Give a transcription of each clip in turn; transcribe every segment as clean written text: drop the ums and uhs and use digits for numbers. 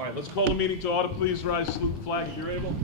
All right, let's call the meeting to order. Please rise, salute the flag if you're able.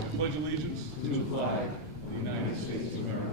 I pledge allegiance to the flag of the United States of America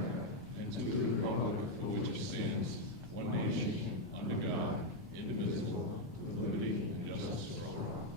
and to the republic for which it stands, one nation, under God, indivisible, with liberty and justice for all.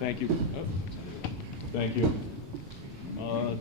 Thank you. Thank you.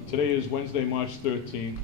Today is Wednesday, March 13th,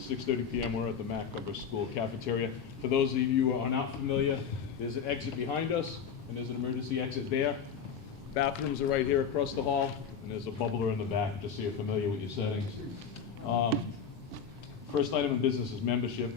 6:30 p.m. We're at the Mac Upper School cafeteria. For those of you who are not familiar, there's an exit behind us, and there's an emergency exit there. Bathrooms are right here across the hall, and there's a bubbler in the back, just so you're familiar with your settings. First item of business is membership.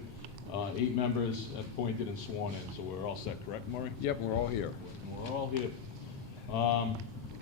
8 members appointed and sworn in, so we're all set, correct, Maury? Yep, we're all here. We're all here.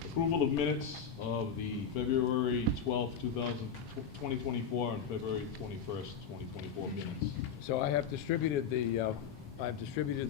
Approval of minutes of the February 12th, 2024 and February 21st, 2024 minutes. So I have distributed the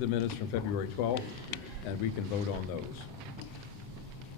minutes from February 12th, and we can vote on those.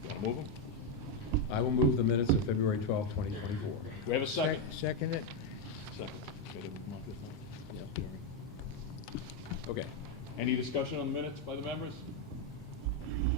You want to move them? I will move the minutes of February 12th, 2024. Do we have a second? Second it. Second. Okay, come up this time. Yep. Okay. Any discussion on the minutes by the members?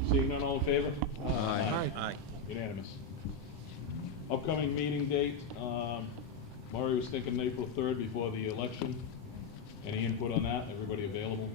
Seeing none, all in favor? Aye. Unanimous. Upcoming meeting date, Maury was thinking April 3rd before the election. Any input on that? Everybody available?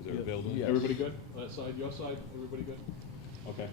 Is there availability? Yes. Everybody good? That side, your side, everybody good? Okay.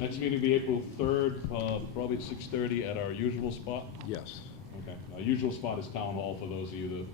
Next meeting will be April 3rd, probably at 6:30 at our usual spot. Yes. Okay. Our usual spot is Town Hall for those of you that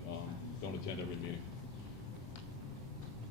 don't attend every meeting.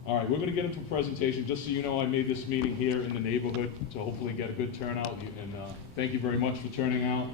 All right, we're going to get into a presentation. Just so you know, I made this meeting here in the neighborhood to hopefully get a good turnout, and thank you very much for turning out.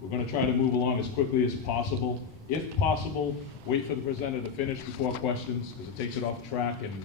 We're going to try to move along as quickly as possible. If possible, wait for the presenter to finish before questions, because it takes it off track, and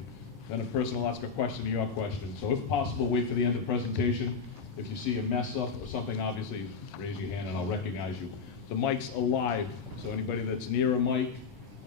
then a person will ask a question to your question. So if possible, wait for the end of the presentation. If you see a mess up or something, obviously raise your hand and I'll recognize you. The mic's alive, so anybody that's near a mic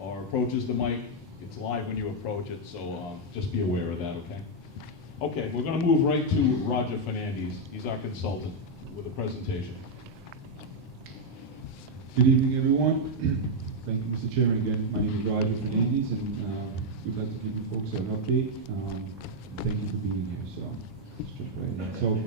or approaches the mic, it's live when you approach it, so just be aware of that, okay? Okay, we're going to move right to Roger Fernandez. He's our consultant with a presentation. Good evening, everyone. Thank you, Mr. Chairman. Again, my name is Roger Fernandez, and we'd like to give you folks an update. Thank you for being here. So let's jump right in. So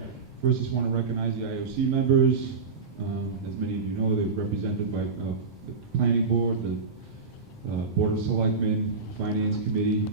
first, I just want to recognize the IOC members. As many of you know, they're represented by the Planning Board, the Board of Selectmen, Finance Committee,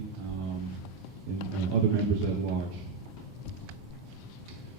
and other members at large.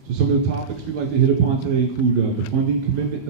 So some of the topics we'd like to hit upon today include the funding committed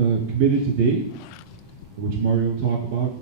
to date, which Mario will talk about,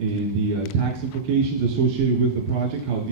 and the tax implications associated with the project, how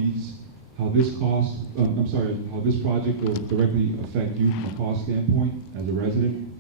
this project will directly affect you from a cost standpoint as a resident,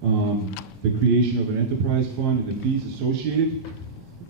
the creation of an enterprise fund and the fees associated.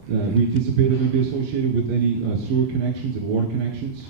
We anticipate it will be associated with any sewer connections and water connections,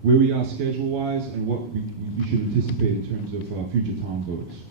where we are schedule-wise, and what we should anticipate in terms of future town votes.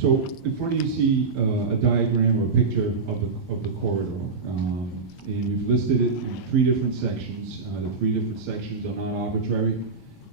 So in front of you see a diagram or a picture of the corridor, and we've listed it in 3 different sections. The 3 different sections are not arbitrary.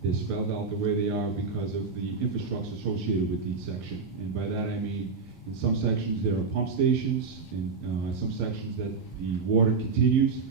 They're spelled out the way they are because of the infrastructure associated with each section. And by that I mean, in some sections there are pump stations, in some sections that the water continues.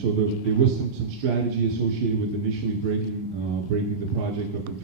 So there was some strategy associated with initially breaking the project up in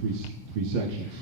three sections.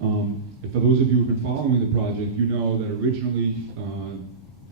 And for those of you who have been following the project, you know that originally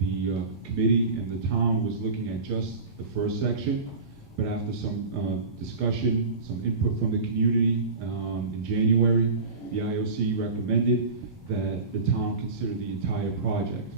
the committee and the town was looking at just the first section, but after some discussion, some input from the community in January, the IOC recommended that the town consider the entire project.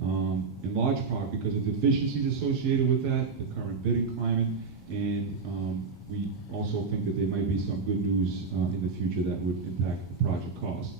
In large part because of the efficiencies associated with that, the current bidding climate, and we also think that there might be some good news in the future that would impact the project cost.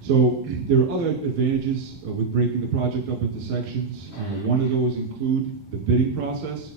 So there are other advantages with breaking the project up into sections. One of those include the bidding process.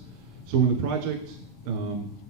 So when the project,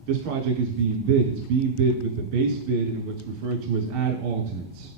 this project is being bid, it's being bid with the base bid and what's referred to as ad alternates.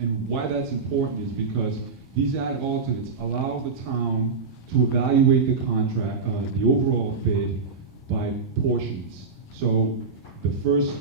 And why that's important is because these ad alternates allow the town to evaluate the contract, the overall bid by portions. So The first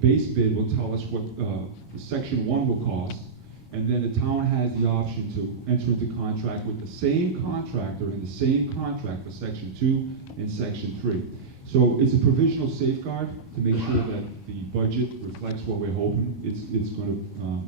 base bid will tell us what section 1 will cost, and then the town has the option to enter into contract with the same contractor and the same contract for section 2 and section 3. So it's a provisional safeguard to make sure that the budget reflects what we're hoping it's going to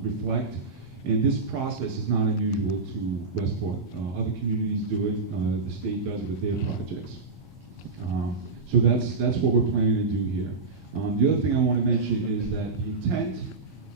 reflect. And this process is not unusual to Westport. Other communities do it. The state does it with their projects. So that's what we're planning to do here. The other thing I want to mention is that the intent,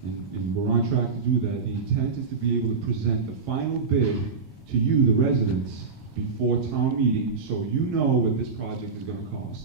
and we're on track to do that, the intent is to be able to present the final bid to you, the residents, before town meeting, so you know what this project is going to cost.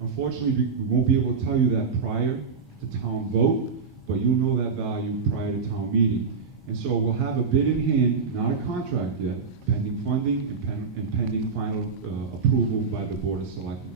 Unfortunately, we won't be able to tell you that prior to town vote, but you'll know that value prior to town meeting. And so we'll have a bid in hand, not a contract yet, pending funding and pending final approval by the Board of Selectmen.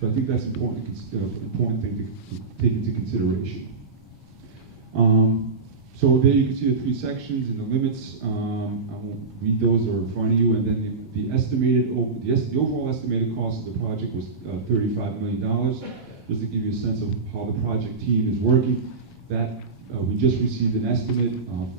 So I think that's important thing to take into consideration. So there you can see the 3 sections and the limits. I won't read those, they're in front of you. And then the overall estimated cost of the project was $35 million. Just to give you a sense of how the project team is working. That we just received an estimate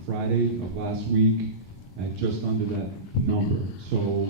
Friday of last week at just under that number. So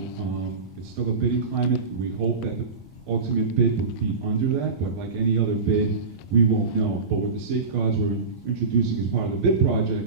it's still a bidding climate. We hope that the ultimate bid will be under that, but like any other bid, we won't know. But with the safeguards we're introducing as part of the bid process,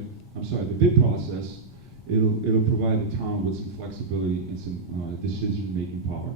it'll provide the town with some flexibility and some decision-making power.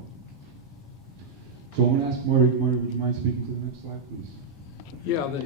So I'm going to ask Murray, would you mind speaking to the next slide, please? Yeah, the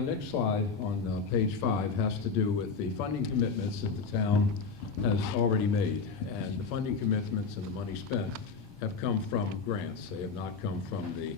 next slide on page 5 has to do with the funding commitments that the town has already made. And the funding commitments and the money spent have come from grants. They have not come from the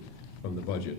budget.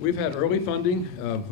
We've had early funding of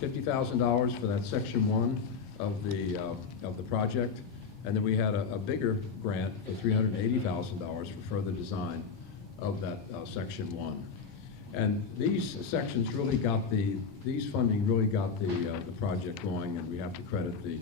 $50,000 for that section 1 of the project. And then we had a bigger grant for $380,000 for further design of that section 1. And these sections really got these funding really got the project going, and we have to credit the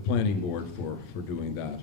planning board for doing that.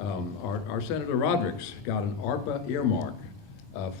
Our Senator Rodericks got an ARPA earmark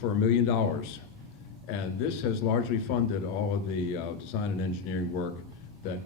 for $1 million, and this has largely funded all of the design and engineering work that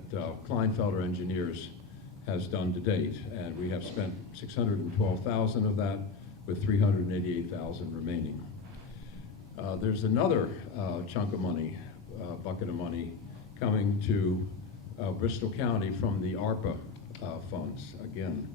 Kleinfelder Engineers has done to date, and we have spent $612,000 of that, with $388,000 remaining. There's another chunk of money, bucket of money, coming to Bristol County from the ARPA funds again.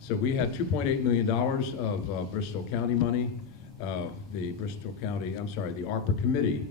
So we had $2.8 million of Bristol County money. The ARPA committee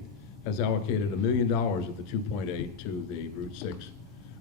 has allocated $1 million of the 2.8 to the Route 6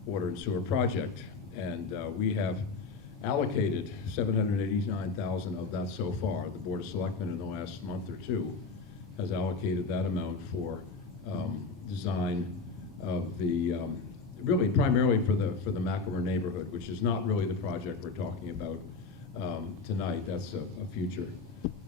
water and sewer project. And we have allocated $789,000 of that so far. The Board of Selectmen in the last month or two has allocated that amount for design of the, really primarily for the McElmer neighborhood, which is not really the project we're talking about tonight. That's a future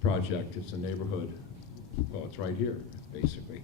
project. It's a neighborhood, well, it's right here, basically.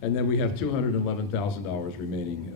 And then we have $211,000 remaining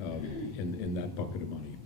in that bucket of money.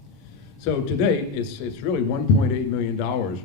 So to date, it's really $1.8 million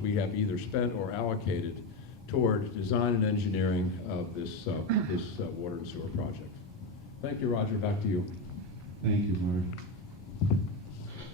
we have either spent or allocated toward design and engineering of this water and sewer project. Thank you, Roger. Back to you. Thank you, Murray.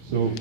So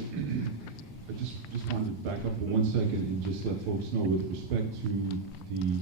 I just wanted to back up for 1 second and just let folks know with respect to the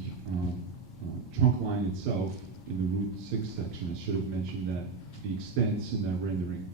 trunk line itself in the Route 6 section, I should have mentioned that the extents in that rendering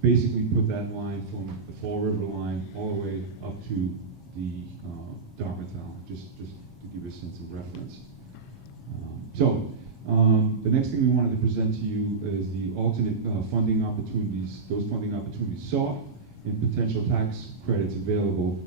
basically put that line from the Fall River line all the way up to the Dartmouth Island, just to give you a sense of reference. The next thing we wanted to present to you is the alternate funding opportunities, those funding opportunities sought and potential tax credits available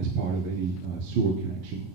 as part of any sewer connection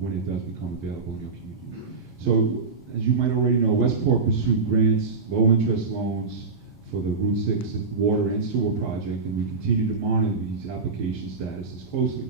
when it does become available in your community. So, as you might already know, Westport pursued grants, low interest loans for the Route 6 water and sewer project, and we continue to monitor these application statuses closely.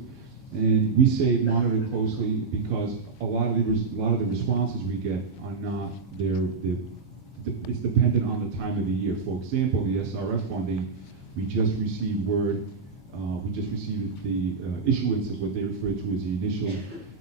And we say monitor closely because a lot of the responses we get are not it's dependent on the time of the year. For example, the SRF funding, we just received the issuance of what they refer to as the initial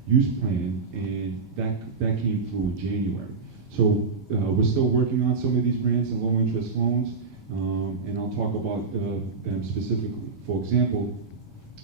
use plan, and that came through in January. So we're still working on some of these grants and low interest loans, and I'll talk about them specifically. For example,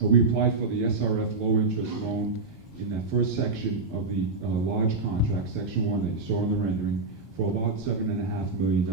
we applied for the SRF low interest loan in that first section of the large contract, section 1 that you saw in the rendering, for about $7.5 million.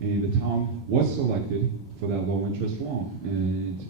And the town was selected for that low interest loan. And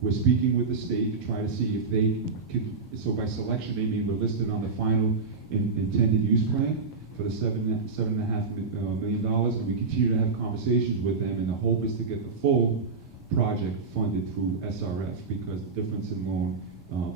we're speaking with the state to try to see if they could, so by selection they mean we're listed on the final intended use plan for the $7.5 million, and we continue to have conversations with them, and the hope is to get the full project funded through SRF, because the difference in loan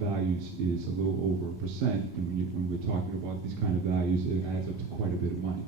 values is a little over 1%, and when we're talking about these kind of values, it adds up to quite a bit of money.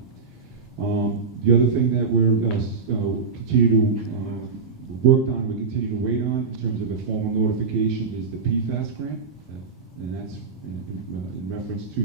The other thing that we're continue to worked on, we continue to wait on in terms of a formal notification is the PFAS grant, and that's in reference to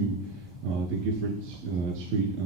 the Gifford Street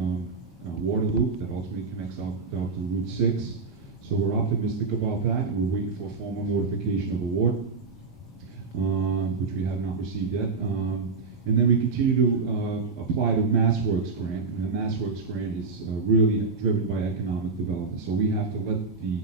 water loop that ultimately connects out to Route 6. So we're optimistic about that, and we're waiting for a formal notification of award, which we have not received yet. And then we continue to apply the MassWorks grant, and the MassWorks grant is really driven by economic development. So we have to let the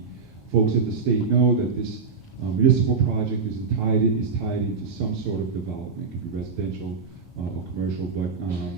folks at the state know that this municipal project is tied into some sort of development. It could be residential or commercial, but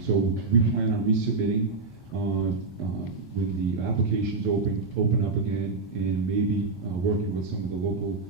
so we plan on resubmitting when the applications open up again, and maybe working with some of the local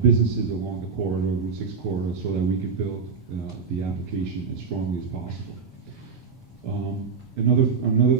businesses along the corridor, Route 6 corridor, so that we can build the application as strongly as possible. Another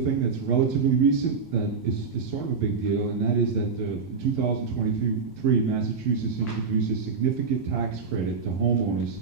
thing that's relatively recent that is sort of a big deal, and that is that in 2023, Massachusetts introduced a significant tax credit to homeowners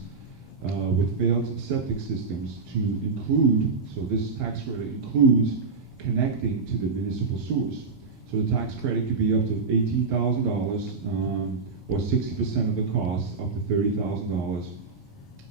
with failed septic systems to include, so this tax credit includes connecting to the municipal sewers. So the tax credit could be up to $18,000 or 60% of the cost, up to $30,000.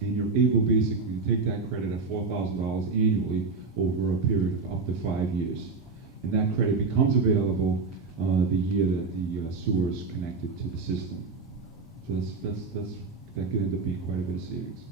And you're able basically to take that credit at $4,000 annually over a period of up to 5 years. And that credit becomes available the year that the sewer is connected to the system. So that could end up being quite a bit of savings.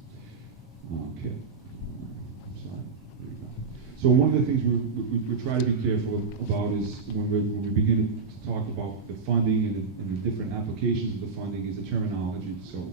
Okay, I'm sorry. There we go. So one of the things we try to be careful about is when we begin to talk about the funding and the different applications of the funding is the terminology. So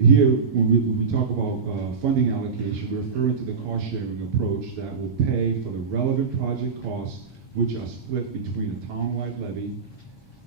here, when we talk about funding allocation, we're referring to the cost-sharing approach that will pay for the relevant project costs, which are split between a town-wide levy,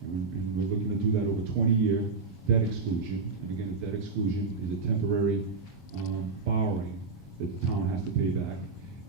and we're looking to do that over 20-year debt exclusion. And again, the debt exclusion is a temporary borrowing that the town has to pay back,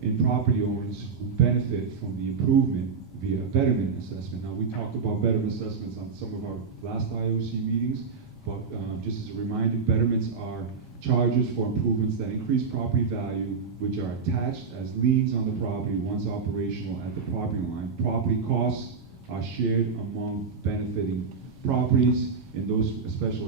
and property owners who benefit from the improvement via a betterment assessment. Now, we talked about betterment assessments on some of our last IOC meetings, but just as a reminder, betterments are charges for improvements that increase property value, which are attached as liens on the property once operational at the property line. Property costs are shared among benefiting properties, and those special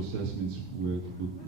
assessments, we're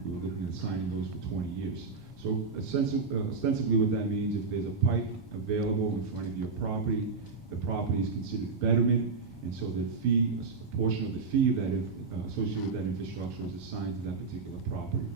looking at assigning those for 20 years. So ostensibly what that means, if there's a pipe available in front of your property, the property is considered betterment, and so the fee, a portion of the fee that associated with that infrastructure is assigned to that particular property.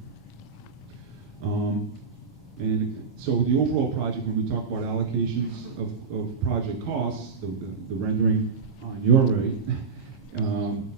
And so the overall project, when we talk about allocations of project costs, the rendering on your right,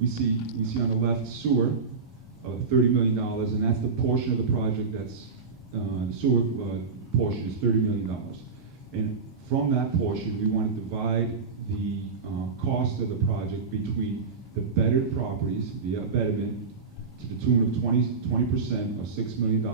we see on the left sewer of $30 million, and that's the portion of the project that's the sewer portion is $30 million. And from that portion, we want to divide the cost of the project between the bettered properties via betterment to the tune of 20% or $6 million,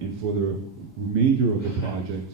and for the remainder of the project,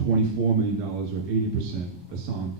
$24 million or 80%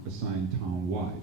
assigned town-wide.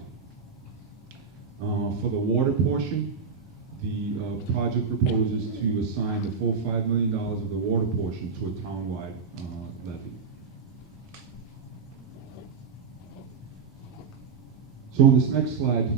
For the water portion, the project proposes to assign the full $5 million of the water portion to a town-wide levy. So on this next slide,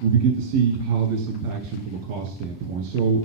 we begin to see how this impacts you from a cost standpoint. So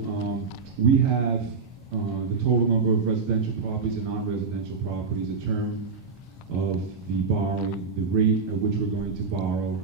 we have the total number of residential properties and non-residential properties, the term of the borrowing, the rate at which we're going to borrow,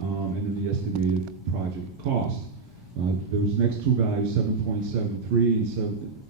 and then the estimated project cost. Those next two values, 7.73 and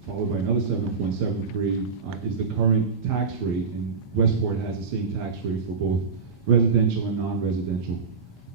followed by another 7.73, is the current tax rate, and Westport has the same tax rate for both residential and non-residential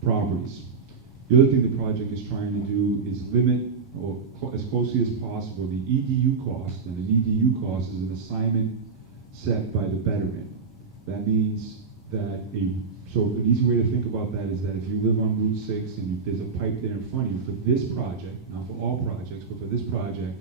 properties. The other thing the project is trying to do is limit, or as closely as possible, the EDU cost, and an EDU cost is an assignment set by the betterment. That means that so an easy way to think about that is that if you live on Route 6 and there's a pipe there in front of you for this project, not for all projects, but for this project,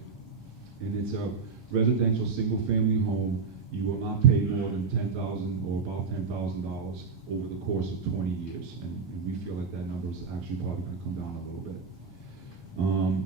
and it's a residential single-family home, you will not pay more than $10,000 or about $10,000 over the course of 20 years. And we feel that that number is actually probably going to come down a little bit.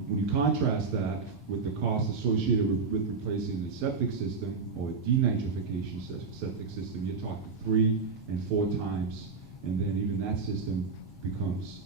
When you contrast that with the cost associated with replacing the septic system or a denitrification septic system, you're talking 3 and 4 times, and then even that system becomes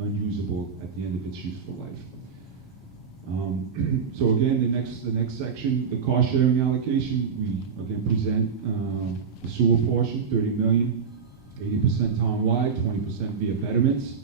unusable at the end of its useful life. So again, the next section, the cost sharing allocation, we again present the sewer portion, $30 million, 80% town-wide, 20% via betterments.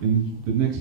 And the next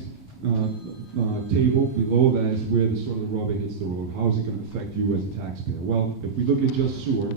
table below that is where the sort of the rubber hits the road. How is it going to affect you as a taxpayer? Well, if we look at just sewer,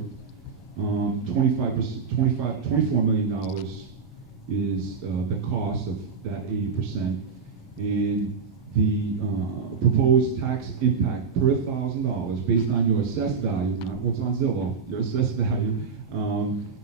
$24 million is the cost of that 80%, and the proposed tax impact per $1,000 based on your assessed value, not what's on Zillow, your assessed value,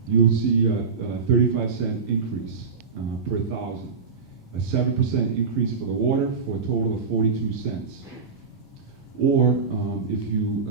you'll see a 35-cent increase per 1,000. A 7% increase for the water for a total of 42 cents. Or if you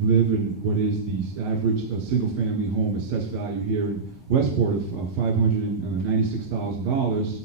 live in what is the average single-family home assessed value here in Westport of $596,000,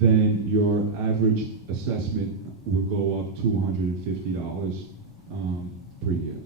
then your average assessment would go up $250 per year.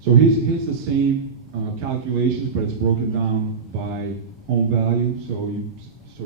So here's the same calculations, but it's broken down by home value. So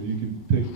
you can pick,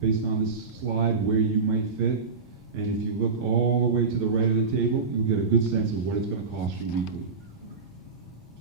based on this slide, where you might fit. And if you look all the way to the right of the table, you'll get a good sense of what it's going to cost you weekly.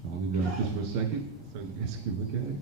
So I'll leave that up just for a second, so you guys can look at it.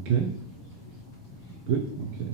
Okay? Good? Okay.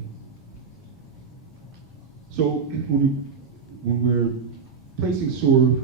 So when we're placing sewer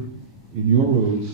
in your roads,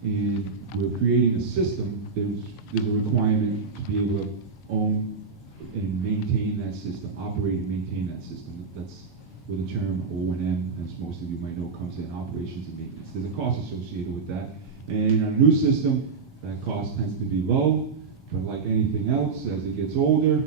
and we're creating a system, there's a requirement to be able to own and maintain that system, operate and maintain that system. That's where the term O&M, as most of you might know, comes in, operations and maintenance. There's a cost associated with that. And in a new system, that cost tends to be low, but like anything else, as it gets older,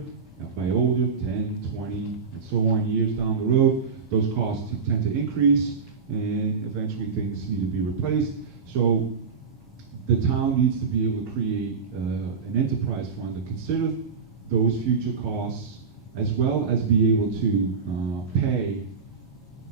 by older, 10, 20, and so on years down the road, those costs tend to increase, and eventually things need to be replaced. So the town needs to be able to create an enterprise fund to consider those future costs, as well as be able to pay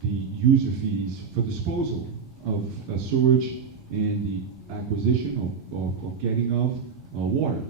the user fees for disposal of sewage and the acquisition or getting of water.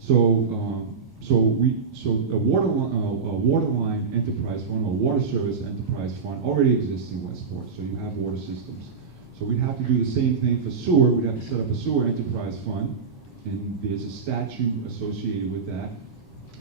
So a water line enterprise fund or water service enterprise fund already exists in Westport. So you have water systems. So we'd have to do the same thing for sewer. We'd have to set up a sewer enterprise fund, and there's a statute associated with that,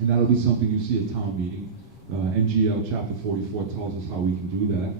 and that'll be something you see at town meeting. MGL Chapter 44 tells us how we can do that.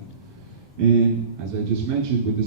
And as I just mentioned, with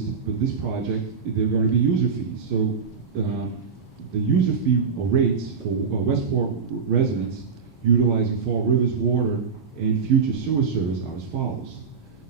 this project, there are going to be user fees. So the user fee or rates for Westport residents utilizing Fall River's water and future sewer service are as follows.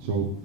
So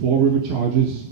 Fall River charges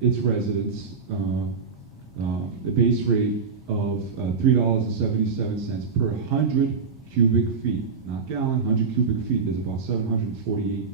its residents the base rate of $3.77 per 100 cubic feet, not gallon, 100 cubic feet. There's about 748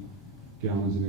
gallons in a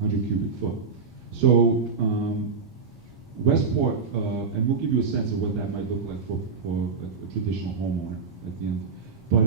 100 cubic foot. So Westport, and we'll give you a sense of what that might look like for a traditional homeowner at the end. But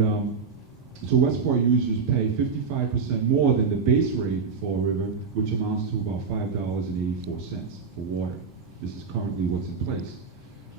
so Westport users pay 55% more than the base rate for Fall River, which amounts to about $5.84 for water. This is currently what's in place.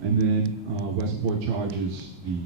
And then Westport charges the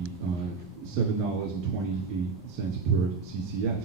$7.28 per CCF.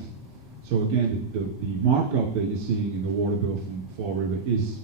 So again, the markup that you're seeing in the water bill from Fall River is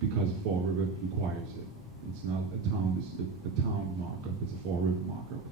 because Fall River requires it. It's not a town, it's the town markup, it's a Fall River markup.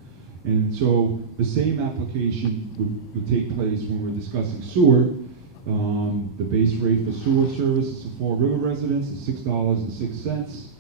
And so the same application would take place when we're discussing sewer. The base rate for sewer services for Fall River residents is $6.06.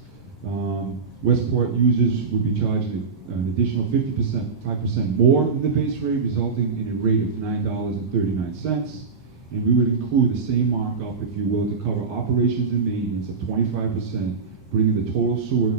Westport users would be charged an additional 5% more than the base rate, resulting in a rate of $9.39. And we would include the same markup, if you will, to cover operations and maintenance of 25%, bringing the total sewer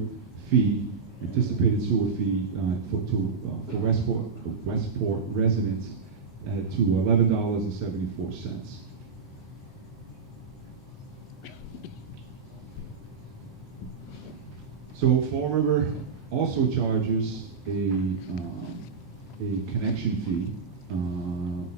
fee, anticipated sewer fee for Westport residents to $11.74. So Fall River also charges a connection fee.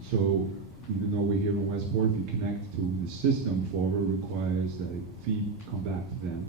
So even though we're here in Westport, if you connect to the system, Fall River requires that a fee come back to them.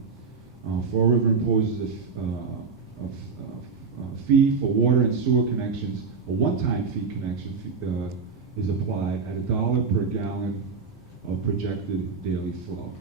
Fall River imposes a fee for water and sewer connections. A one-time fee connection is applied at $1 per gallon of projected daily flow.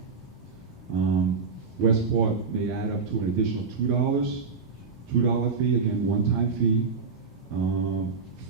Westport may add up to an additional $2 fee, again, one-time fee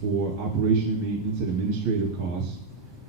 for operation and maintenance and administrative costs.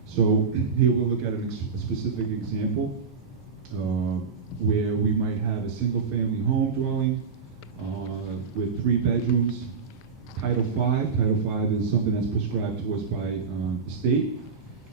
So here we'll look at a specific example where we might have a single-family home dwelling with 3 bedrooms. Title V is something that's prescribed to us by the state,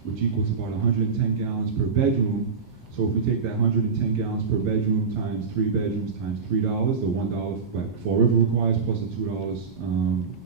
which equals about 110 gallons per bedroom. So if we take that 110 gallons per bedroom times 3 bedrooms times $3, the $1 that Fall River requires plus the $2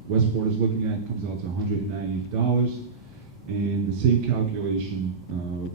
Westport is looking at comes out to $198. And the same calculation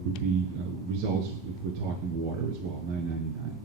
would be results if we're talking water as well, $9.99.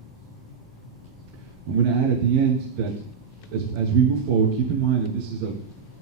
I'm going to add at the end that as we move forward, keep in mind that this is if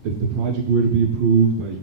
the project were to be approved by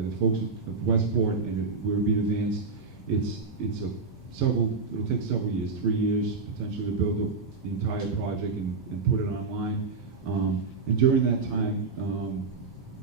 the folks of Westport and it were to be advanced, it'll take several years, 3 years potentially to build up the entire project and put it online. And during that time,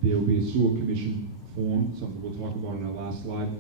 there will be a sewer commission form, something we'll talk about in our last slide.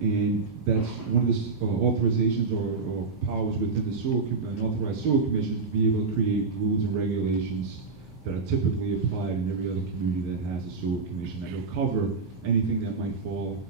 And that's one of the authorizations or powers within an authorized sewer commission to be able to create rules and regulations that are typically applied in every other community that has a sewer commission that will cover anything that might fall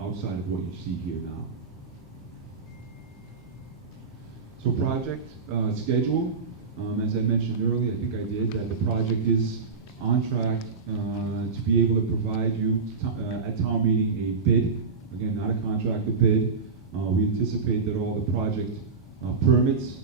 outside of what you see here now. So project schedule, as I mentioned earlier, I think I did, that the project is on track to be able to provide you at town meeting a bid, again, not a contract, a bid. We anticipate that all the project permits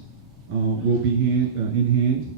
will be in hand.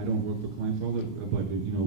I don't work for Kleinfelder, but you know,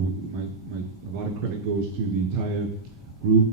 a lot of credit goes to the entire group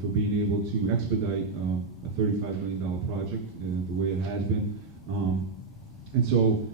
for being able to expedite a $35 million project the way it has been. And so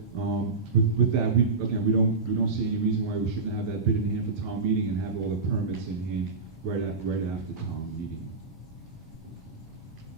with that, we don't see any reason why we shouldn't have that bid in hand for town meeting and have all the permits in hand right after town meeting.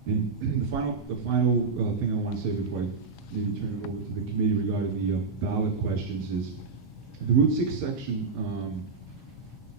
And the final thing I want to say before I maybe turn it over to the committee regarding the ballot questions is the Route 6 section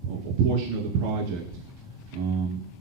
or portion of the project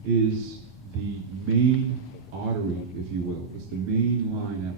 is the main artery, if you will. It's the main line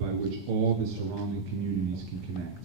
by which all the surrounding communities can connect.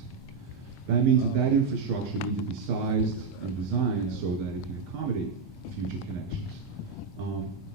That means that infrastructure needs to be sized and designed so that it can accommodate future connections.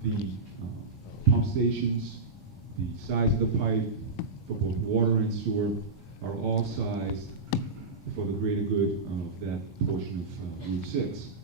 The pump stations, the size of the pipe for both water and sewer are all sized for the greater good of that portion of Route 6.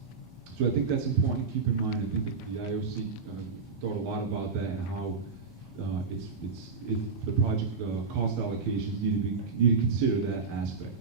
So I think that's important to keep in mind. I think that the IOC thought a lot about that and how if the project cost allocations need to consider that aspect.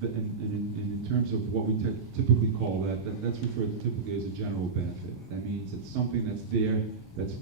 And in terms of what we typically call that's referred to typically as a general benefit. That means it's something that's there that's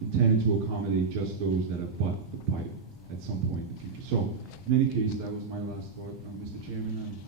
intended to accommodate just those that have bought the pipe at some point in the future. So in any case, that was my last thought, Mr. Chairman.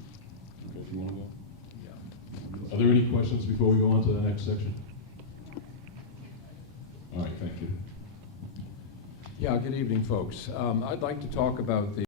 If you want to go. Are there any questions before we go on to the next section? All right, thank you. Yeah, good evening, folks. I'd like to talk about the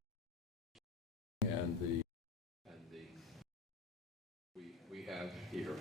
we have here.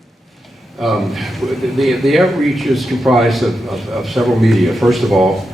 The outreach is comprised of several media. First of all,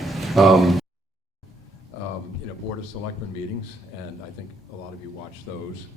Board of Selectmen meetings, and I think a lot of you watch those.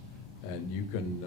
And you can,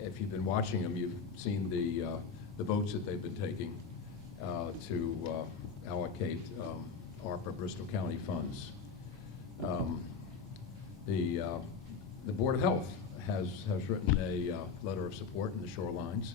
if you've been watching them, you've seen the votes that they've been taking to allocate ARPA Bristol County funds. The Board of Health has written a letter of support in the shorelines.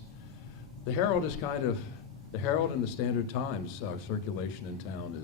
The Herald is the Herald and the Standard Times circulation in town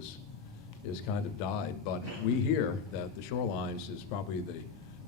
is kind of died, but we hear that the Shorelines is probably the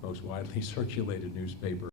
most widely circulated newspaper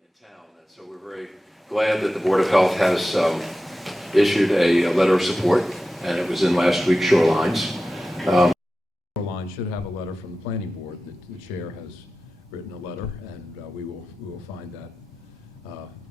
in town, and so we're very glad that the Board of Health has issued a letter of support, and it was in last week's Shorelines. Shoreline should have a letter from the Planning Board. The chair has written a letter, and we will find that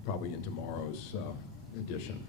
probably in tomorrow's edition.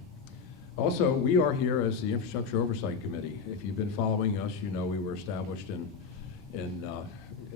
Also, we are here as the Infrastructure Oversight Committee. If you've been following us, you know we were established in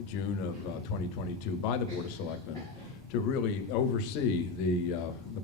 June of 2022 by the Board of Selectmen to really oversee the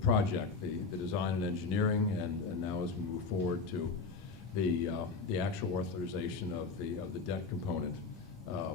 project, the design and engineering, and now as we move forward to the actual authorization of the debt component,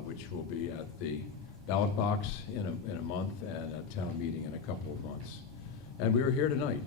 which will be at the ballot box in a month and at town meeting in a couple of months. And we were here tonight.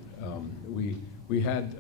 We had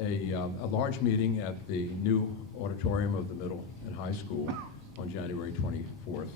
a large meeting at the new auditorium of the middle and high school on January 24th.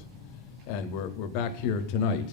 And we're back here tonight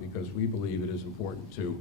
because we believe it is important to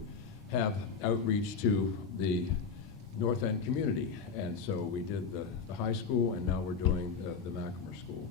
have outreach to the North End community. And so we did the high school, and now we're doing the Macklemore School.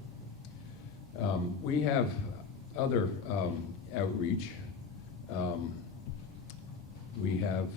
We have other outreach. We have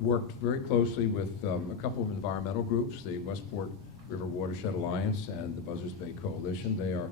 worked very closely with a couple of environmental groups, the Westport River Watershed Alliance and the Buzzards Bay Coalition. They are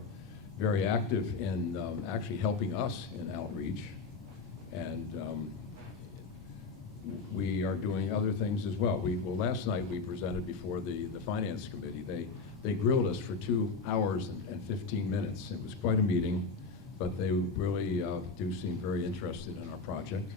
very active in actually helping us in outreach, and we are doing other things as well. Well, last night we presented before the Finance Committee. They grilled us for 2 hours and 15 minutes. It was quite a meeting, but they really do seem very interested in our project.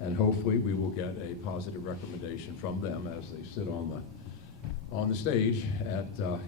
And hopefully we will get a positive recommendation from them as they sit on the stage at the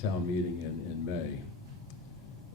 town meeting in May.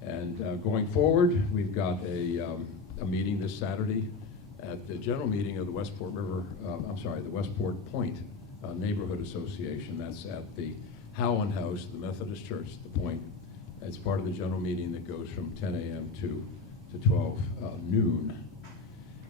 And going forward, we've got a meeting this Saturday at the general meeting of the Westport Point Neighborhood Association. That's at the Howland House, the Methodist Church at the Point. It's part of the general meeting that goes from 10 a.m. to 12 noon.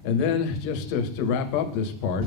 And then, just to wrap up this part,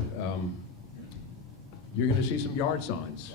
you're going to see some yard signs.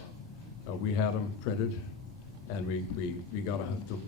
We had them printed, and we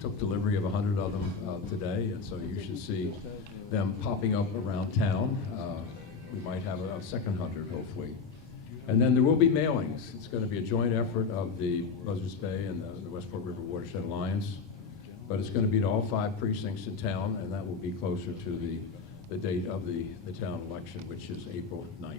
took delivery of 100 of them today, and so you should see them popping up around town. We might have a second 100, hopefully. And then there will be mailings. It's going to be a joint effort of the Buzzards Bay and the Westport River Watershed Alliance, but it's going to be to all 5 precincts in town, and that will be closer to the date of the town election, which is April 9th.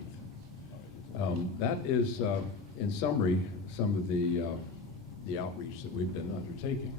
That is, in summary, some of the outreach that we've been undertaking.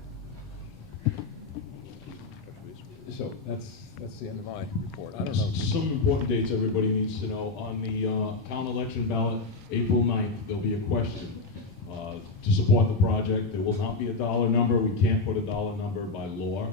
So that's the end of my report. I don't know. Some important dates everybody needs to know. On the town election ballot, April 9th, there'll be a question to support the project. There will not be a dollar number. We can't put a dollar number by law.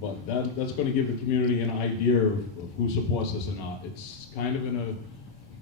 But that's going to give the community an idea of who supports this or not. It's kind of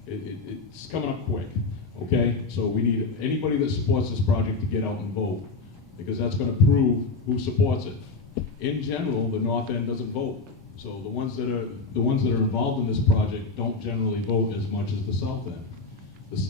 it's coming up quick, okay? So we need anybody that supports this project to get out and vote, because that's going to prove who supports it. In general, the North End doesn't vote. So the ones that are involved in this project don't generally vote as much as the South End.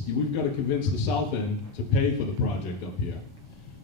We've got to convince the South End to pay for the project up here.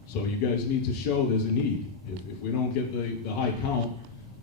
So you guys need to show there's a need. If we don't get the high count,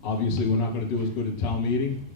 obviously we're not going to do as good at town meeting.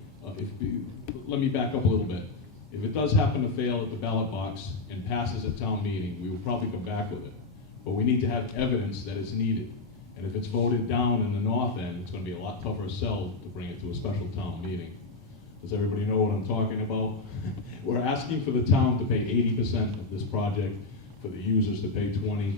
Let me back up a little bit. If it does happen to fail at the ballot box and passes at town meeting, we will probably come back with it. But we need to have evidence that it's needed. And if it's voted down in the North End, it's going to be a lot tougher sell to bring it to a special town meeting. Does everybody know what I'm talking about? We're asking for the town to pay 80% of this project, for the users to pay 20%,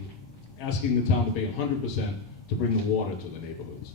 asking the town to pay 100% to bring the water to the neighborhoods,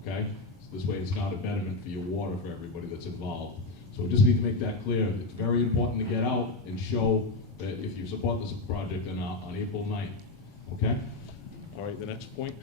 okay? So this way it's not a betterment for your water for everybody that's involved. So we just need to make that clear. It's very important to get out and show that if you support this project or not on April 9th, okay? All right, the next point.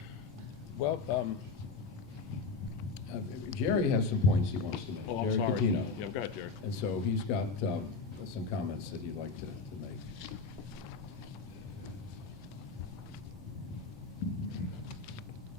Well, Jerry has some points he wants to make. Oh, I'm Jerry sorry. Catino. Yeah, go ahead, Jerry. And so he's got some comments that he'd like to make.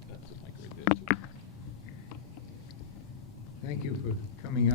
That's a mic right there, too.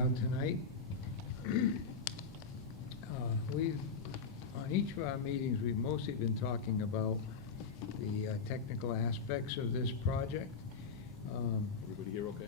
have tonight. On each of our meetings, we've mostly been talking about the technical aspects of this project. Everybody here okay?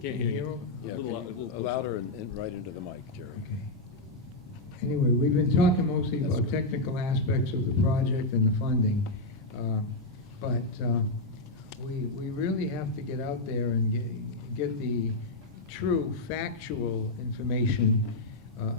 Can Can't you hear hear you. 'em? Yeah, A little closer. louder and right into the mic, Jerry. Okay. Anyway, we've been talking mostly That's about good. technical aspects of the project and the funding, but we really have to get out there and get the true factual information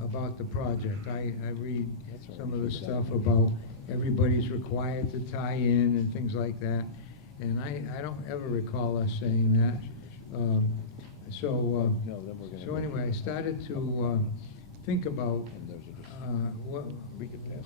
about the project. I read some of the stuff about everybody's required to tie in and things like that, and I don't ever recall us saying that. So anyway, I started to think about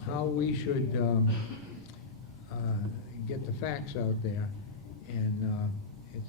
how we should get the facts out there, and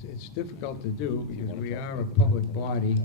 it's difficult to do because we are a public body,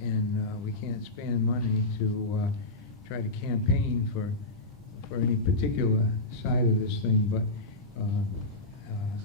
and we can't spend money to try to campaign for any particular side of this thing. But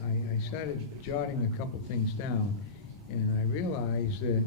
I started jotting a couple things down, and I realized that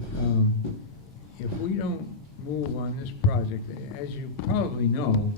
if we don't move on this project, as you probably know,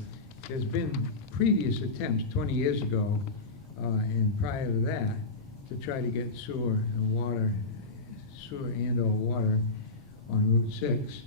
there's been previous attempts 20 years ago and prior to that to try to get sewer and water on Route 6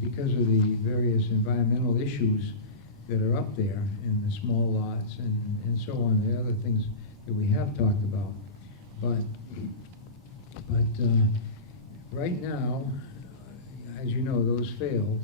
because of the various environmental issues that are up there and the small lots and so on, the other things that we have talked about. But right now, as you know, those failed,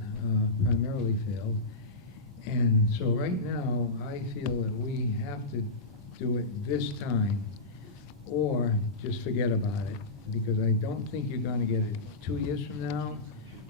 primarily failed. And so right now, I feel that we have to do it this time or just forget about it, because I don't think you're going to get it 2 years from now.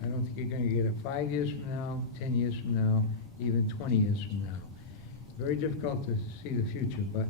I don't think you're going to get it 5 years from now, 10 years from now, even 20 years from now. Very difficult to see the future, but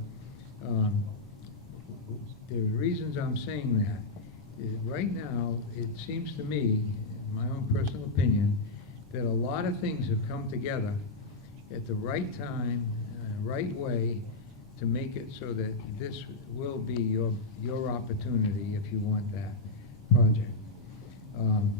the reasons I'm saying that is right now, it seems to me, in my own personal opinion, that a lot of things have come together at the right time, right way, to make it so that this will be your opportunity if you want that project. And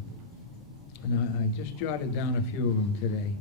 I just jotted down a few of them today.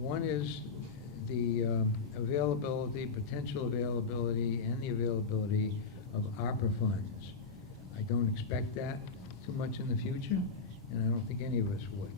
One is the availability, potential availability, and the availability of ARPA funds. I don't expect that too much in the future, and I don't think any of us would.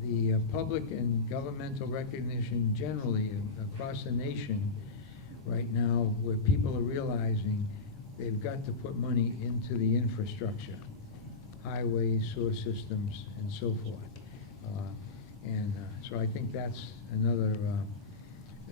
The public and governmental recognition generally across the nation right now, where people are realizing they've got to put money into the infrastructure, highways, sewer systems, and so forth. So I think that's another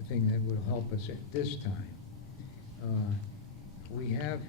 thing that will help us at this time. We have,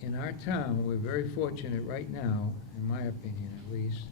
in our town, we're very fortunate right now, in my opinion at least,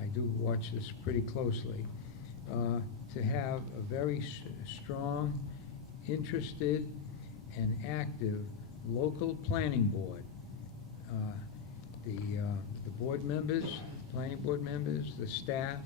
I do watch this pretty closely, to have a very strong, interested, and active local planning board. The board members, planning board members, the staff,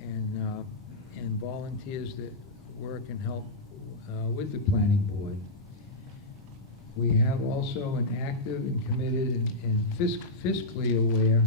and volunteers that work and help with the planning board. We have also an active and committed and fiscally aware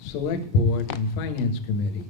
select board and finance committee.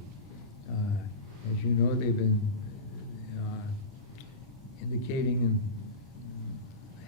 As you know, they've been indicating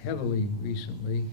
heavily recently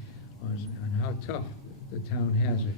on how tough the town has it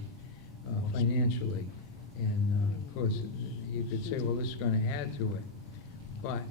financially. And of course, you could say, well, this is going to add to it, but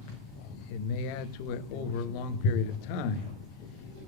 it may add to it over a long period of time.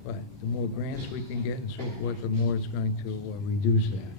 But the more grants we can get and so forth, the more it's going to reduce that.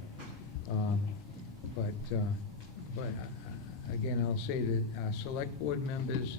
But again, I'll say that our select board members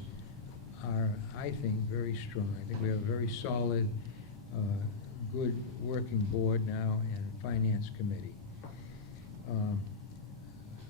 are, I think, very strong. I think we have a very solid, good working board now and finance committee.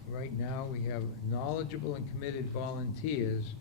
Right now, we have knowledgeable and committed volunteers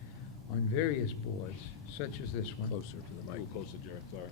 on various boards, such as this one. Closer to the A little mic. closer, Jerry, sorry.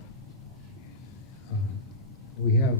We have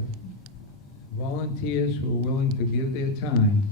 volunteers who are willing to give their time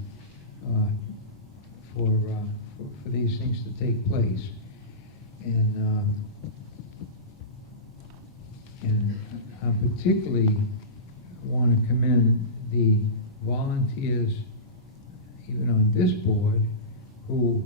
for these things to take place. And I particularly want to commend the volunteers even on this board, who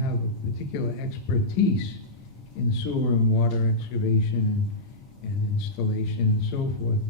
have a particular expertise in sewer and water excavation and installation and so forth.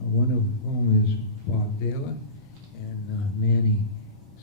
One of whom is Bob Dela and Manny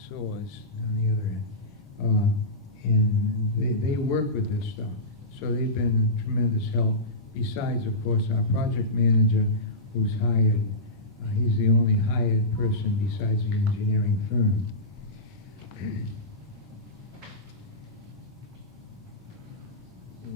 Soers on the other end. And they work with this stuff. So they've been tremendous help, besides, of course, our project manager, who's hired. He's the only hired person besides the engineering firm.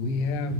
We have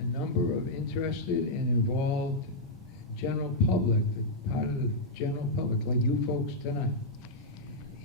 a number of interested and involved general public, part of the general public, like you folks tonight.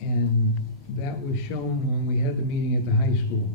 And that was shown when we had the meeting at the high school.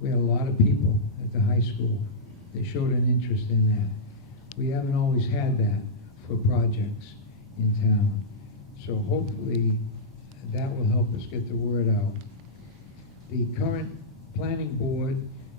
We had a lot of people at the high school. They showed an interest in that. We haven't always had that for projects in town. So hopefully that will help us get the word out. The current planning board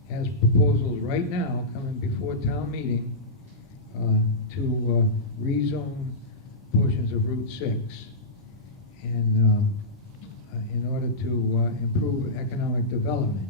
has proposals right now coming before town meeting to rezone portions of Route 6 and in order to improve economic development.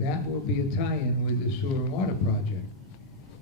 That will be a tie-in with the sewer and water project.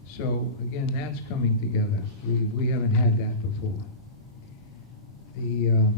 So again, that's coming together. We haven't had that before. The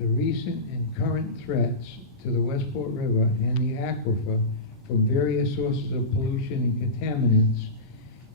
recent and current threats to the Westport River and the aquifer from various sources of pollution and contaminants.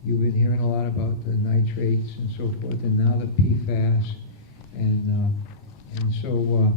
You've been hearing a lot about the nitrates and so forth, and now the PFAS, and so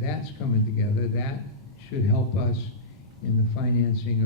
that's coming together. That should help us in the financing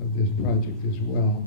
of this project as well,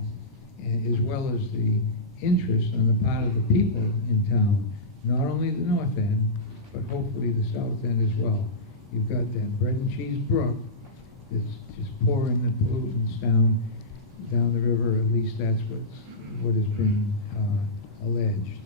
and as well as the interest on the part of the people in town, not only the north end, but hopefully the south end as well. You've got that bread and cheese brook that's just pouring the pollutants down the river. At least that's what has been alleged.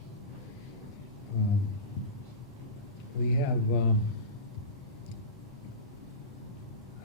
We have,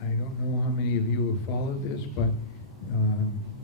I don't know how many of you have followed this, but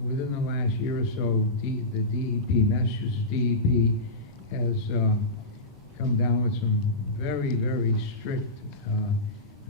within the last year or so, the DEP, Massachusetts DEP, has come down with some very, very strict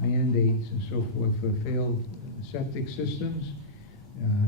mandates and so forth for failed septic systems.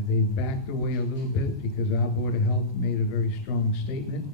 They've backed away a little bit because our Board of Health made a very strong statement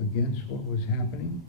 against what was happening,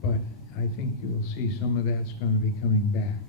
but I think you'll see some of that's going to be coming back.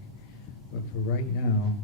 But for right now,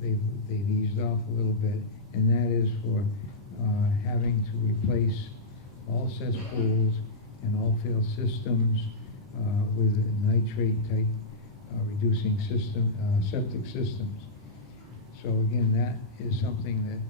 they've eased off a little bit, and that is for having to replace all cesspools and all failed systems with nitrate type reducing system, septic systems. So again, that is something that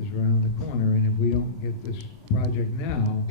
is around the corner, and if we don't get this project now,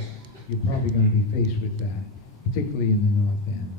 you're probably going to be faced with that, particularly in the north end.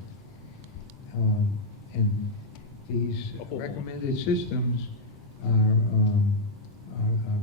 And these recommended systems are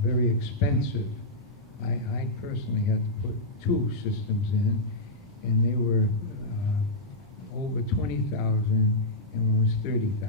very expensive. I personally had to put 2 systems in, and they were over $20,000, and one was $30,000.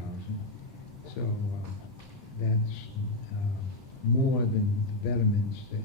So that's more than the betterments that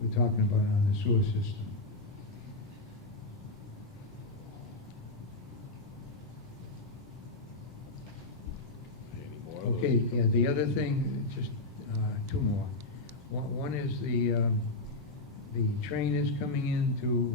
we're talking about on the sewer system. Okay, yeah, the other thing, just 2 more. One is the train is coming into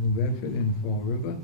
New Bedford and Fall River,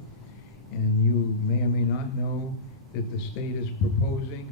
and you may or may not know that the state is proposing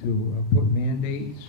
to put mandates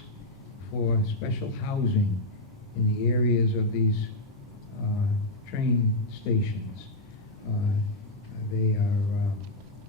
for special housing in the areas of these train stations. They are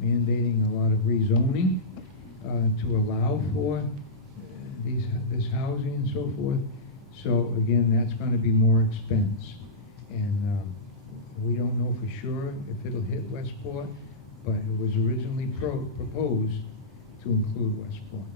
mandating a lot of rezoning to allow for this housing and so forth. So again, that's going to be more expense, and we don't know for sure if it'll hit Westport, but it was originally proposed to include Westport.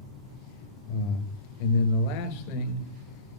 And then the last thing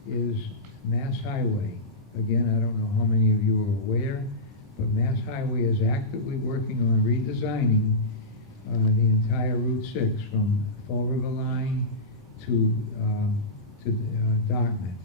is Mass Highway. Again, I don't know how many of you are aware, but Mass Highway is actively working on redesigning the entire Route 6 from Fall River Line to Dartmouth,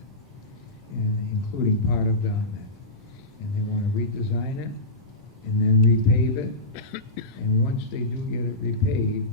and including part of Dartmouth. And they want to redesign it and then repave it. And once they do get it repaved,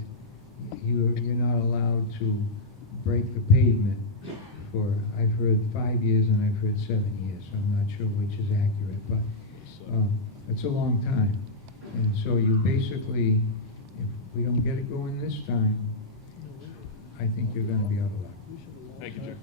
you're not allowed to break the pavement for, I've heard 5 years and I've heard 7 years. I'm not sure which is accurate, but it's a long time. And so you basically, if we don't get it going this time, I think you're gonna be out of luck. Thank you, Jim.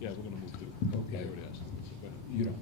Yeah, we're gonna move to. Okay. I already asked. So go ahead. You don't.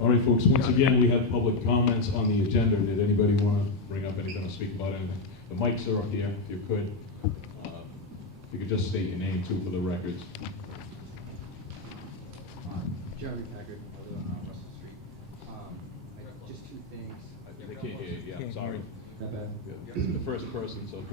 All right, folks, once again, we have public comments on the agenda. Did anybody want to bring up anything or speak about anything? The mics are up here, if you could. If you could just state your name, too, for the records. Jeremy Packard, I live on Russell Street. Just two things. They can't hear you, yeah, sorry. That bad? Yeah, the first person, so.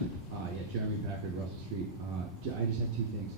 Yeah, Jeremy Packard, Russell Street. I just have two things.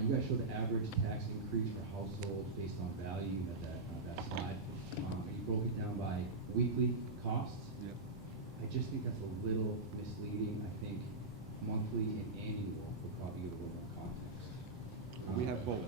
You guys show the average tax increase for households based on value, you had that slide. And you broke it down by weekly costs. Yep. I just think that's a little misleading. I think monthly and annual would probably give a little more context. We have both.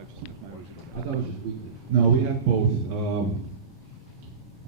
I thought it was just weekly. No, we have both. I'll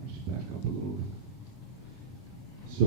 just back up a little. So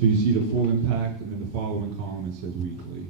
you see the full impact, and then the following column, it says weekly.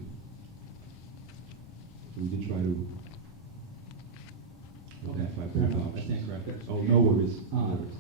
So we did try to identify both That's options. incorrect. Oh, no worries. No Uh, worries.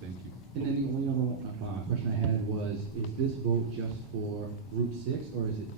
Thank you. And then the only other question I had was, is this vote just for Route 6, or does it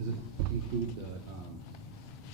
include the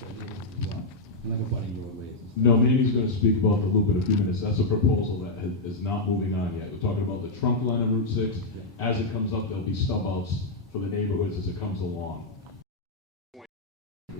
neighborhoods as well? And like abutting roadways and stuff? No, Mamie's going to speak about the loop in a few minutes. That's a proposal that is not moving on yet. We're talking about the trunk line of Route 6. Yeah. As it comes up, there'll be stub outs for the neighborhoods as it comes along.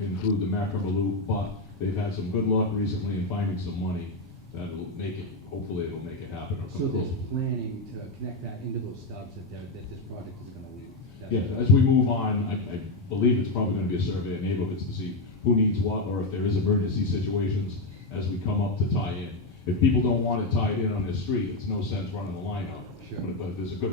Include the Macromer loop, but they've had some good luck recently in finding some money that'll make it, hopefully it'll make it happen or So come there's close. planning to connect that into those stubs that this project is gonna lead? Yeah, as we move on, I believe it's probably gonna be a survey of neighborhoods to see who needs what, or if there is emergency situations as we come up to tie in. If people don't want it tied in on their street, it's no sense running the line out. Sure. But if there's a good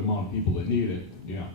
amount of people that need it, yeah.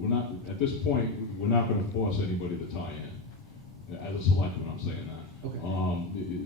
We're not, at this point, we're not gonna force anybody to tie in. As a selectman, I'm saying that. Okay.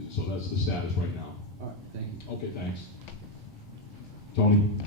So that's the status right now. All right, thank you. Okay, thanks. Tony?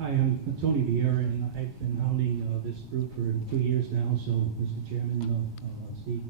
Hi, I'm Tony Vieira, and I've been hounding this group for 2 years now, so Mr. Chairman, Steve,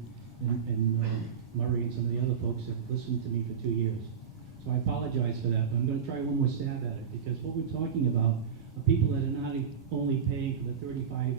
and Murray and some of the other folks have listened to me for 2 years. So I apologize for that, but I'm going to try one more stab at it, because what we're talking about are people that are not only paying for the $35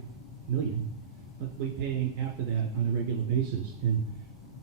million, but we're paying after that on a regular basis. And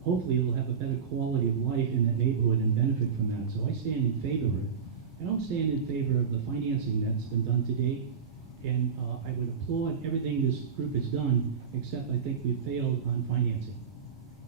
hopefully it'll have a better quality of life in that neighborhood and benefit from that. So I stand in favor of it. I don't stand in favor of the financing that's been done to date, and I would applaud everything this group has done, except I think we've failed on financing.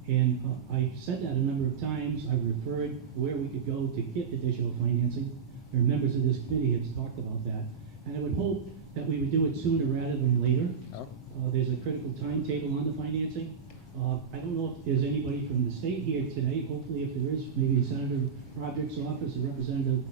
And I said that a number of times. I've referred where we could go to get additional financing. There are members of this committee have talked about that. And I would hope that we would do it sooner rather than later. There's a critical timetable on the financing. I don't know if there's anybody from the state here today. Hopefully, if there is, maybe Senator Roderick's office, or Representative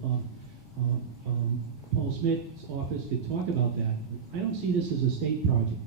Paul Smith's office could talk about that. I don't see this as a state project.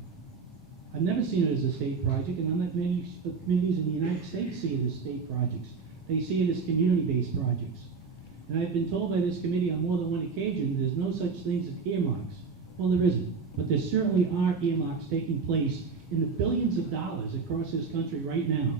I've never seen it as a state project, and not many communities in the United States see it as state projects. They see it as community-based projects. And I've been told by this committee on more than one occasion there's no such things as earmarks. Well, there isn't. But there certainly are earmarks taking place in the billions of dollars across this country right now.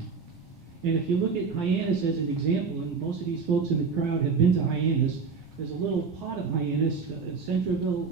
And if you look at Hyannis as an example, and most of these folks in the crowd have been to Hyannis, there's a little part of Hyannis, Centerville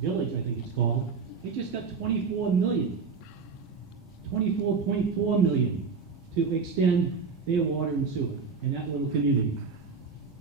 Village, I think it's called. They just got $24 million, $24.4 million to extend their water and sewer in that little community.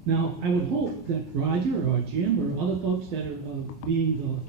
Now, I would hope that Roger or Jim or other folks that are being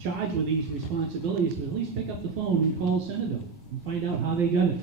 charged with these responsibilities would at least pick up the phone and call Centerville and find out how they got it.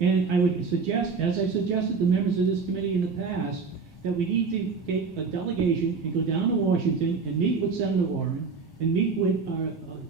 And I would suggest, as I've suggested to members of this committee in the past, that we need to take a delegation and go down to Washington and meet with Senator Warren and meet with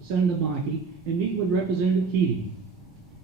Senator Markey and meet with Representative Keating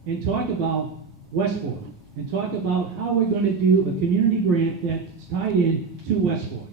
and talk about Westport and talk about how we're going to do a community grant that's tied in to Westport.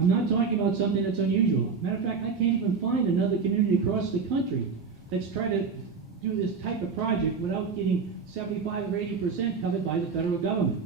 I'm not talking about something that's unusual. Matter of fact, I can't even find another community across the country that's tried to do this type of project without getting 75 or 80% covered by the federal government.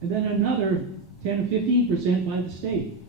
And then another 10 or 15% by the state.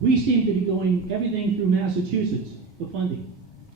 We seem to be going everything through Massachusetts for funding.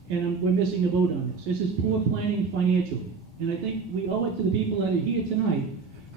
And we're missing a boat on this. This is poor planning financially. And I think we owe it to the people that are here tonight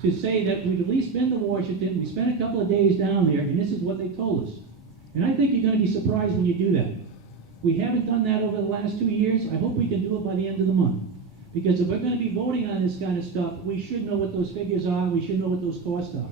to say that we've at least been to Washington, we spent a couple of days down there, and this is what they told us. And I think you're going to be surprised when you do that. We haven't done that over the last 2 years. I hope we can do it by the end of the month. Because if we're going to be voting on this kind of stuff, we should know what those figures are, we should know what those costs are.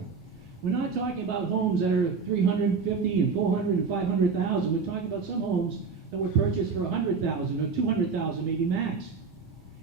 We're not talking about homes that are 350 and 400 and 500,000. We're talking about some homes that were purchased for 100,000 or 200,000 maybe max.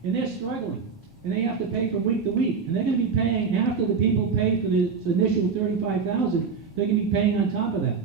And they're struggling. And they have to pay from week to week. And they're going to be paying, after the people pay for the initial 35,000, they're going to be paying on top of that.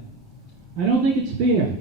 I don't think it's fair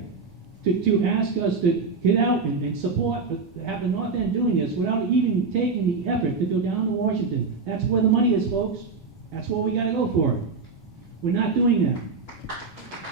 to ask us to get out and support, have the North End doing this without even taking the effort to go down to Washington. That's where the money is, folks. That's where we got to go for it. We're not doing that.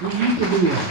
We need to do that.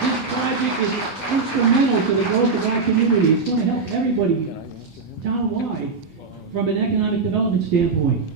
This project is instrumental to the growth of our community. It's going to help everybody town-wide from an economic development standpoint.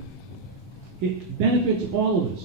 It benefits all of us,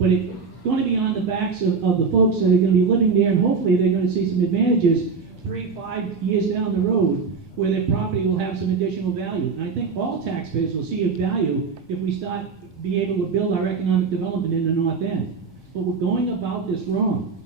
but it's going to be on the backs of the folks that are going to be living there, and hopefully they're going to see some advantages 3-5 years down the road where their property will have some additional value. And I think all taxpayers will see a value if we start being able to build our economic development in the North End. But we're going about this wrong.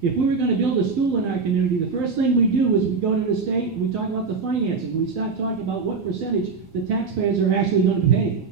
If we were going to build a school in our community, the first thing we do is we go to the state and we talk about the financing. We start talking about what percentage the taxpayers are actually going to pay.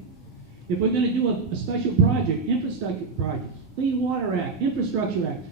If we're going to do a special project, infrastructure project, Clean Water Act, Infrastructure Act,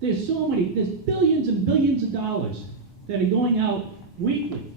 there's billions and billions of dollars that are going out weekly.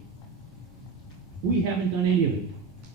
We haven't done any of it.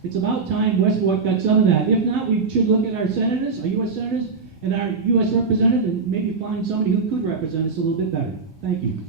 It's about time West Warwick got some of that. If not, we should look at our senators, our U.S. senators, and our U.S. representative, and maybe find somebody who could represent us a little bit better. Thank you.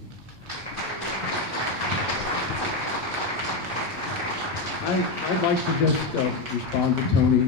I'd like to just respond to Tony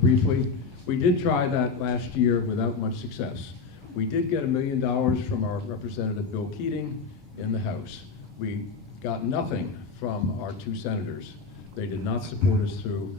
briefly. We did try that last year without much success. We did get $1 million from our Representative Bill Keating in the House. We got nothing from our 2 senators. They did not support us through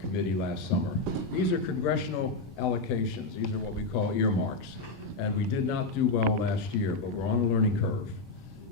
committee last summer. These are congressional allocations. These are what we call earmarks. And we did not do well last year, but we're on a learning curve.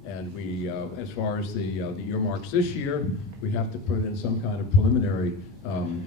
And we, as far as the earmarks this year, we have to put in some kind of preliminary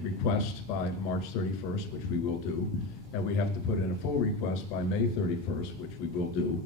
request by March 31st, which we will do. And we have to put in a full request by May 31st, which we will do.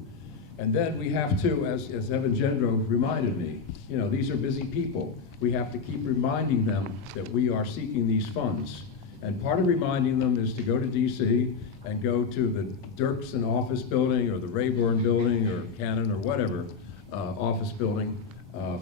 And then we have to, as Evan Gendro reminded me, you know, these are busy people. We have to keep reminding them that we are seeking these funds. And part of reminding them is to go to DC and go to the Dirksen office building or the Rayburn building or Cannon or whatever office building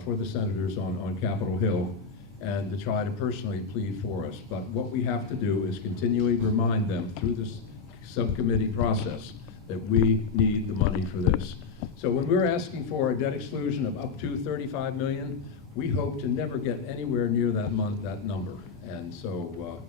for the senators on Capitol Hill, and to try to personally plead for us. But what we have to do is continually remind them through this subcommittee process that we need the money for this. So when we're asking for a debt exclusion of up to $35 million, we hope to never get anywhere near that number. And so,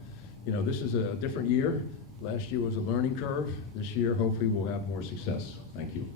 you know, this is a different year. Last year was a learning curve. This year, hopefully, we'll have more success. Thank you.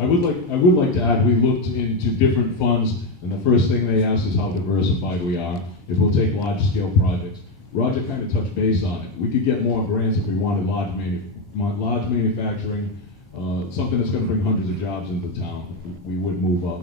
I would like to add, we looked into different funds, and the first thing they asked is how diversified we are, if we'll take large-scale projects. Roger kind of touched base on it. We could get more grants if we wanted large manufacturing, something that's going to bring hundreds of jobs into town. We would move up.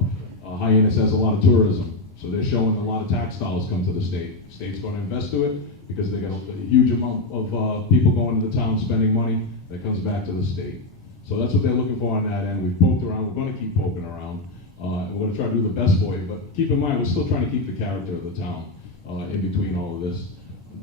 Hyannis has a lot of tourism, so they're showing a lot of tax dollars come to the state. The state's going to invest to it because they got a huge amount of people going to the town spending money that comes back to the state. So that's what they're looking for on that end. We've poked around. We're going to keep poking around. We're going to try to do the best for you, but keep in mind, we're still trying to keep the character of the town in between all of this.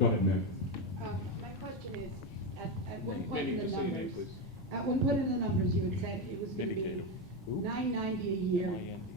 Go ahead, Nick. My question is, at one point in the numbers, you had said it was going to be $990 a year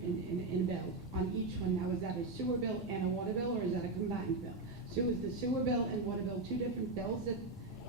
in a bill on each one. Now, is that a sewer bill and a water bill, or is that a combined bill? So is the sewer bill and water bill 2 different bills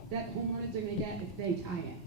that homeowners are going to get if they tie in?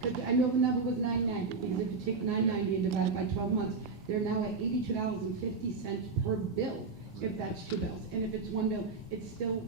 Because I know the number was $990, because if you take $990 and divide it by 12 months, they're now at $82.50 per bill, if that's 2 bills. And if it's 1 bill, it's still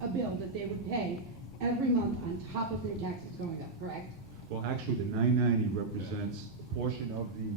a bill that they would pay every month on top of their taxes going up, correct? Well, actually, the 990 represents a portion of the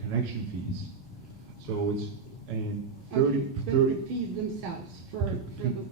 connection fees. So it's And Okay, 30, but 30, the fees themselves for the bill.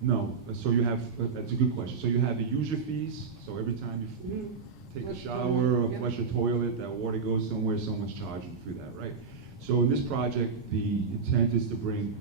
no, so you have, that's a good question. So you have the user fees, so every time you Mhm. take a Flush the shower toilet, or yep. flush a toilet, that water goes somewhere, someone's charging for that, right? So in this project, the intent is to bring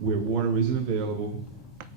where water isn't available,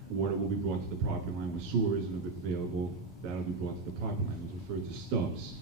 water will be brought to the property line. Where sewer isn't available, that'll be brought to the property line. It's referred to stubs.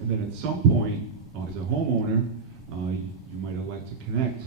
And then at some point, as a homeowner, you might elect to connect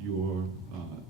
your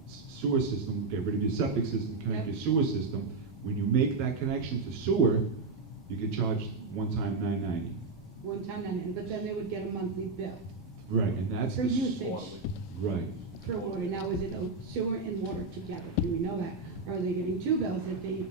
sewer system, get rid of your septic system, connect your sewer system. When you make that connection to sewer, you get charged one time $9.90. One time and but then they would get a monthly bill Right, and that's for the usage right. for water. Now, is it sewer and water together? Do we know that? Or are they getting two bills if they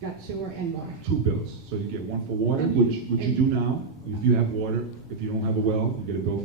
got sewer and water? Two bills. So you get one for water, And which you- you do now. If you have water, if you don't have a well, you get a bill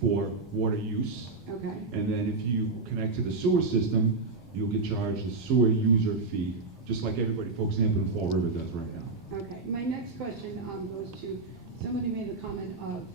for water use. Okay. And then if you connect to the sewer system, you'll get charged the sewer user fee, just like everybody, for example, in Fall River does right now. Okay. My next question goes to, somebody made the comment of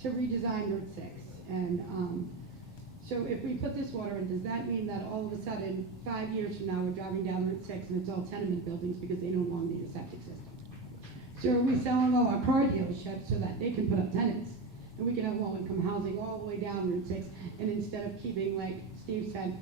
to redesign Route 6. And so if we put this water in, does that mean that all of a sudden, 5 years from now, we're driving down Route 6 and it's all tenement buildings because they no longer need a septic system? So are we selling all our car dealerships so that they can put up tenants? And we can have low-income housing all the way down Route 6, and instead of keeping, like Steve said,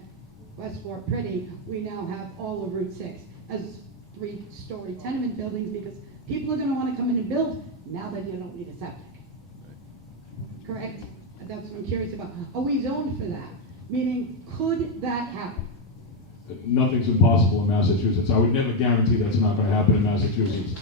Westport pretty, we now have all of Route 6 as 3-story tenement buildings because people are gonna wanna come in and build now that you don't need a septic. Correct? That's what I'm curious about. Are we zoned for that? Meaning, could that happen? Nothing's impossible in Massachusetts. I would never guarantee that's not gonna happen in Massachusetts.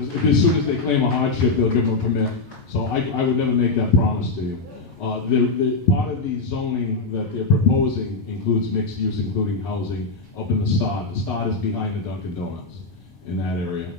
As soon as they claim a hardship, they'll give them a permit. So I would never make that promise to you. Part of the zoning that they're proposing includes mixed use, including housing up in the Stod. The Stod is behind the Dunkin' Donuts in that area.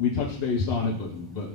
We touched base on it, but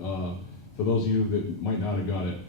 for those of you that might not have got it,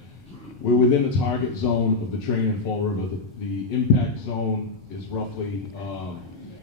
we're within the target zone of the train in Fall River. The impact zone is roughly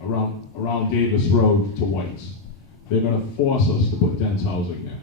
around Davis Road to White's. They're gonna force us to put dense housing there.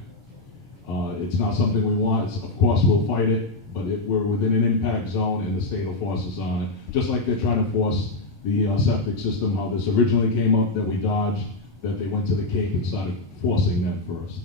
It's not something we want. Of course, we'll fight it, but we're within an impact zone and the state will force us on it. Just like they're trying to force the septic system, how this originally came up that we dodged, that they went to the Cape and started forcing them first.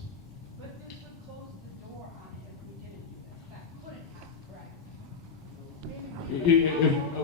But this would close the door on it if we didn't do this. That couldn't happen,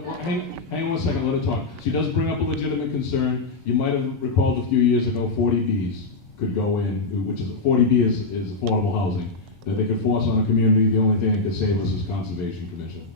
correct? Hang on one second, let her talk. She does bring up a legitimate concern. You might have recalled a few years ago, 40Bs could go in, which is 40B is affordable housing, that they could force on a community. The only thing that could save us is Conservation Commission.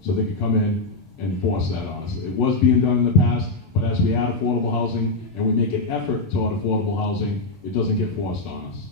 So they could come in and force that on us. It was being done in the past, but as we add affordable housing and we make an effort toward affordable housing, it doesn't get forced on us.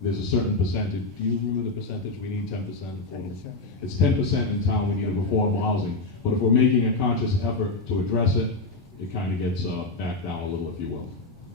There's a certain percentage. Do you remember the percentage? We need 10% affordable. 10%. It's 10% in town we need of affordable housing. But if we're making a conscious effort to address it, it kind of gets back down a little, if you will.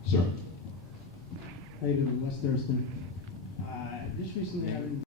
Sir. How you doing, Wes Thurston? Just recently having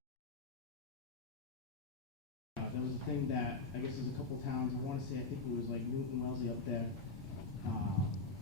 there was a thing that I guess there's a couple towns, I want to say, I think it was like Newton Wellesley up there.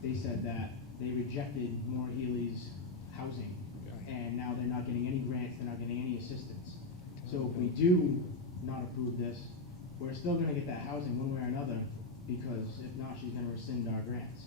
They said that they rejected Maura Healy's housing, and now they're not getting any grants, they're not getting any assistance. So if we do not approve this, we're still going to get that housing one way or another, because if not, she's going to rescind our grants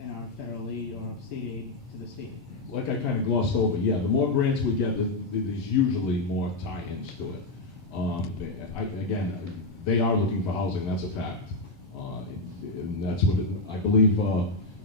and our federal aid or state aid to the state. Like I kind of glossed over, yeah, the more grants we get, there's usually more tie-ins to it. Again, they are looking for housing, that's a fact. And that's what I believe,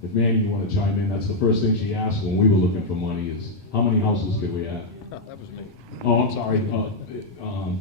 if Manny, you want to chime in, that's the first thing she asked when we were looking for money is, how many houses could we add? That was me. Oh, I'm sorry,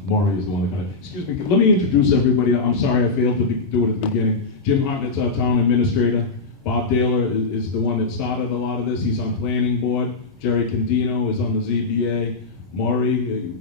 Maury is the one that kind of, excuse me, let me introduce everybody. I'm sorry I failed to do it at the beginning. Jim Hartnett's our town administrator. Bob Daler is the one that started a lot of this. He's on planning board. Jerry Condino is on the ZBA. Maury,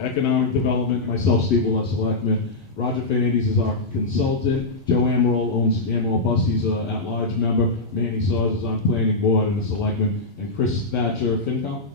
Economic Development. Myself, Steve Willett, Selectman. Roger Fernandez is our consultant. Joe Amaral owns Amaral Bus. He's an at-large member. Manny Saws is on planning board and the Selectman. And Chris Thatcher, FinCom?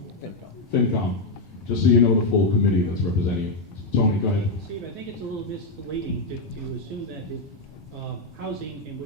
FinCom. Just so you know the full committee that's representing you. Tony, go ahead. Steve, I think it's a little misleading to assume that the housing and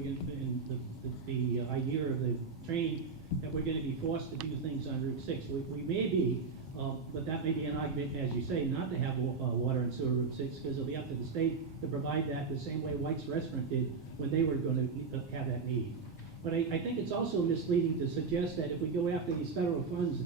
the idea of the train, that we're going to be forced to do things on Route 6. We may be, But that may be an argument, as you say, not to have water and sewer Route 6, because it'll be up to the state to provide that the same way White's Restaurant did when they were going to have that need. But I think it's also misleading to suggest that if we go after these federal funds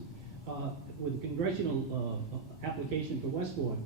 with the congressional application for Westport,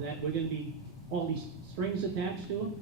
that we're going to be all these strings attached to them.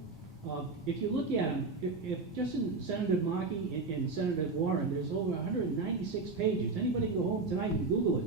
If you look at them, if just in Senator Markey and Senator Warren, there's over 196 pages. Anybody can go home tonight and Google it.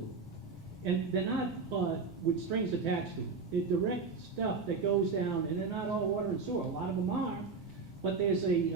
And they're not with strings attached to them. They're direct stuff that goes down, and they're not all water and sewer. A lot of them are, but there's a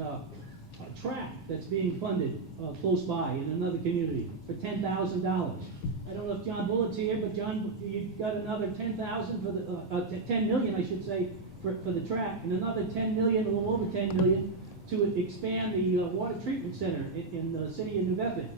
track that's being funded close by in another community for $10,000. I don't know if John Bullett's here, but John, you've got another 10,000 for the 10 million, I should say, for the track, and another 10 million, a little over 10 million, to expand the water treatment center in the city of New Bedford.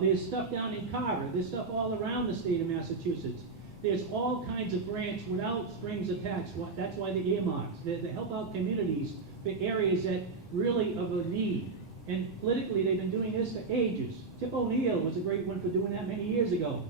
There's stuff down in Carver. There's stuff all around the state of Massachusetts. There's all kinds of grants without strings attached. That's why the earmarks. They help out communities for areas that really of a need. And politically, they've been doing this for ages. Tip O'Neill was a great one for doing that many years ago.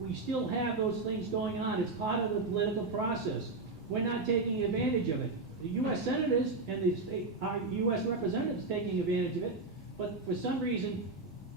We still have those things going on. It's part of the political process. We're not taking advantage of it. The U.S. senators and our U.S. representatives taking advantage of it, but for some reason,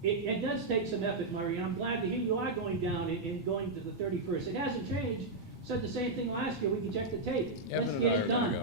it does take some effort, Murray, and I'm glad to hear you are going down and going to the 31st. It hasn't changed. Said the same thing last year. We can check the tape. Let's get it done.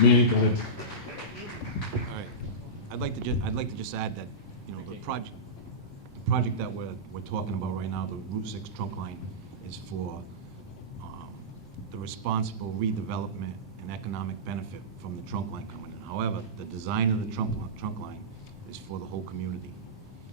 Manny, go ahead. All right. I'd like to just add that, you know, the project that we're talking about right now, the Route 6 trunk line, is for the responsible redevelopment and economic benefit from the trunk line coming in. However, the design of the trunk line is for the whole community.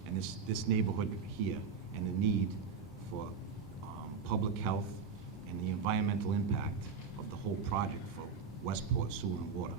And this neighborhood here and the need for public health and the environmental impact of the whole project for Westport Sewer and Water.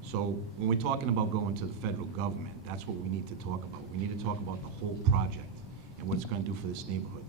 So when we're talking about going to the federal government, that's what we need to talk about. We need to talk about the whole project and what it's going to do for this neighborhood.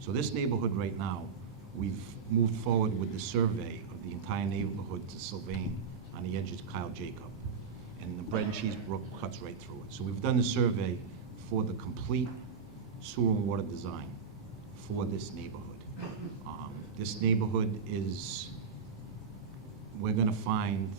So this neighborhood right now, we've moved forward with the survey of the entire neighborhood to Sylvain on the edge of Kyle Jacob. And the Bread and Cheese Brook cuts right through it. So we've done the survey for the complete sewer and water design for this neighborhood. This neighborhood is, we're gonna find,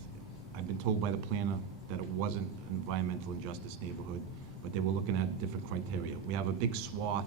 I've been told by the planner that it wasn't an environmental injustice neighborhood, but they were looking at different criteria. We have a big swath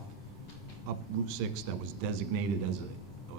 up Route 6 that was designated as an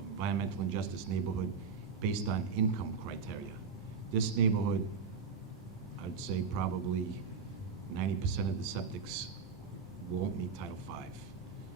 environmental injustice neighborhood based on income criteria. This neighborhood, I'd say probably 90% of the septics won't meet Title V.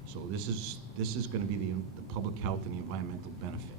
So this is going to be the public health and the environmental benefit.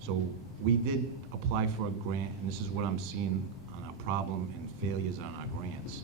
So we did apply for a grant, and this is what I'm seeing on our problem and failures on our grants,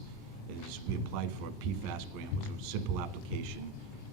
is we applied for a PFAS grant. It was a simple application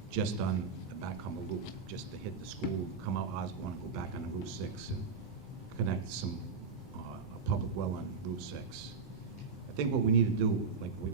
just on the Backhammer Loop, just to hit the school, come out Osborne and go back on Route 6 and connect some a public well on Route 6. I think what we need to do, like we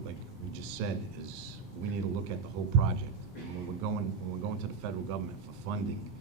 just said, is we need to look at the whole project. And when we're going to the federal government for funding,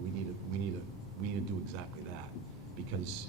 we need to do exactly that, because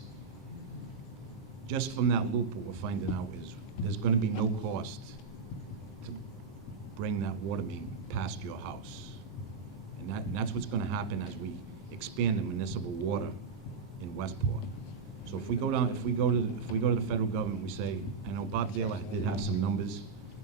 just from that loop, what we're finding out is there's going to be no cost to bring that water main past your house, and that's what's going to happen as we expand the municipal water in Westport. So if we go to the federal government, we say, I know Bob Dale did have some numbers,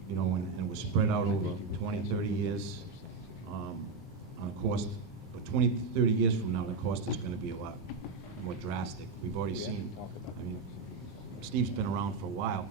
you know, and it was spread out over 20, 30 years on a cost, but 20, 30 years from now, the cost is going to be a lot more drastic. We've already seen, I mean, Steve's been around for a while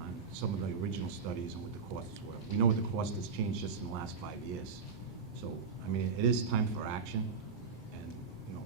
on some of the original studies and what the costs were. We know what the cost has changed just in the last 5 years. So, I mean, it is time for action, and, you know,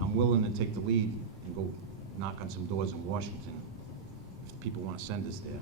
I'm willing to take the lead and go knock on some doors in Washington if people want to send us there.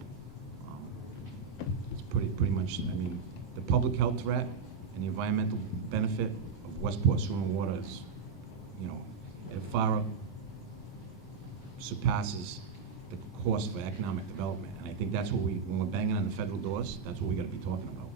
It's pretty much, I mean, the public health threat and the environmental benefit of Westport Sewer and Water is, you know, it far surpasses the cost for economic development. And I think that's what when we're banging on the federal doors, that's what we got to be talking about.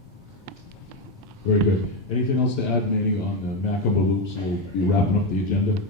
Very good. Anything else to add, Manny, on the Macomber loops? We'll be wrapping up the agenda.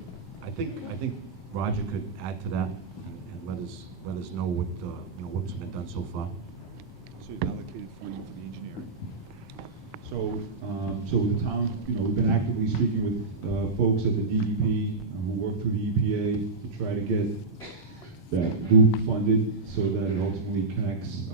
I think Roger could add to that and let us know what what's been done so far. So you've allocated funding for the engineering. So the town, we've been actively speaking with folks at the DEP who work for the EPA to try to get that loop funded so that it ultimately connects,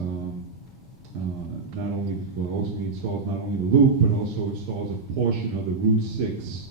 ultimately installs not only the loop, but also installs a portion of the Route 6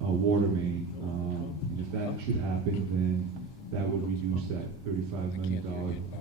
water main. And if that should happen, then that would reduce that $35 million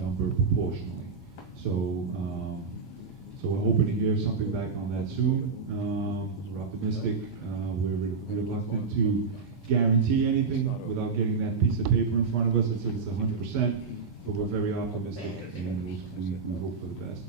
number proportionally. So we're hoping to hear something back on that soon. We're optimistic. We're reluctant to guarantee anything without getting that piece of paper in front of us that says it's 100%, but we're very optimistic and we hope for the best.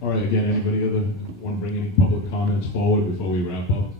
All right, again, anybody want to bring any public comments forward before we wrap up?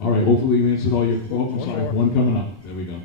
All right, hopefully you answered all your, I'm sorry, one coming up. There we go.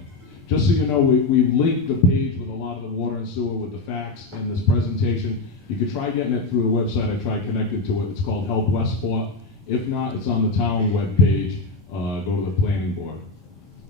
Just so you know, we've linked the page with a lot of the water and sewer with the facts and this presentation. You could try getting it through the website. I tried connecting to it. It's called Help Westport. If not, it's on the town webpage. Go to the planning board.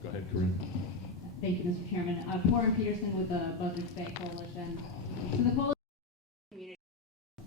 Go ahead, Corinne. Thank you, Mr. Chairman. Corinne Peterson with the Buzzards Bay Coalition. So the coalition community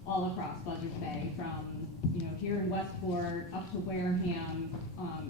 all across Buzzards Bay, from here in Westport up to Wareham,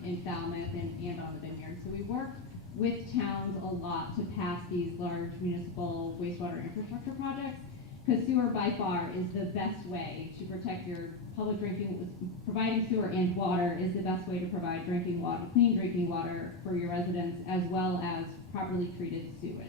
in Falmouth, and on the Vineyard. So we work with towns a lot to pass these large municipal wastewater infrastructure projects, because sewer by far is the best way to protect your public drinking. Providing sewer and water is the best way to provide drinking water, clean drinking water for your residents, as well as properly treated sewage.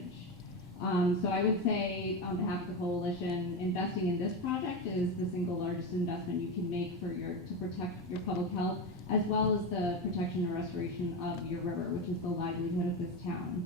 So I would say, on behalf of the coalition, investing in this project is the single largest investment you can make to protect your public health, as well as the protection and restoration of your river, which is the livelihood of this town.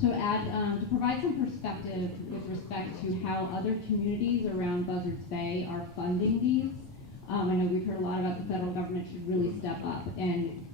To provide some perspective with respect to how other communities around Buzzards Bay are funding these, I know we've heard a lot about the federal government should really step up, and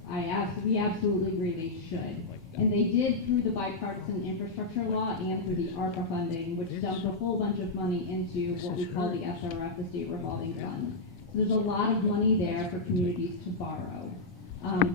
we absolutely agree they should. And they did through the bipartisan infrastructure law and through the ARPA funding, which dumped a whole bunch of money into what we call the SRF, the State Revolving Fund. So there's a lot of money there for communities to borrow.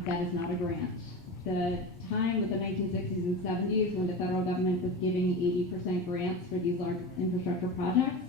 That is not a grant. The time of the 1960s and 70s when the federal government was giving 80% grants for these large infrastructure projects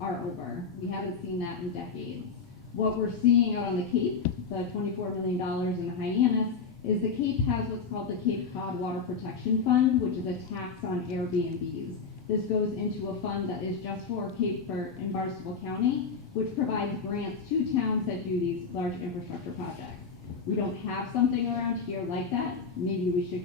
are over. We haven't seen that in decades. What we're seeing out on the Cape, the $24 million in the Hyannis, is the Cape has what's called the Cape Cod Water Protection Fund, which is a tax on Airbnbs. This goes into a fund that is just for Cape and Barnstable County, which provides grants to towns that do these large infrastructure projects. We don't have something around here like that. Maybe we should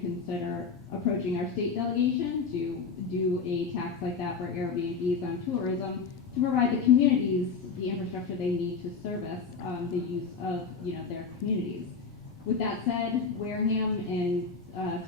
consider approaching our state delegation to do a tax like that for Airbnbs on tourism, to provide the communities the infrastructure they need to service the use of their communities. With that said, Wareham in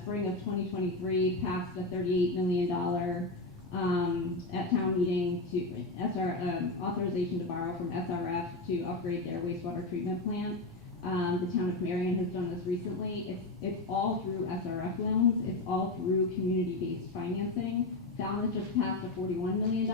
spring of 2023 passed a $38 million at town meeting to authorization to borrow from SRF to upgrade their wastewater treatment plant. The town of Marion has done this recently. It's all through SRF loans. It's all through community-based financing. Falmouth just passed a $41 million,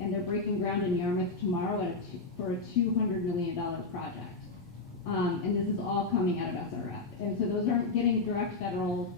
and they're breaking ground in Yarmouth tomorrow for a $200 million project. And this is all coming out of SRF. And so those aren't getting direct federal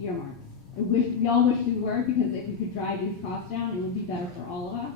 earmarks. We all wish we were, because if we could drive these costs down, it would be better for all of us.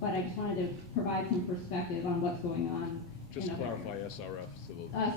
But I just wanted to provide some perspective on what's going on. Just clarify SRF.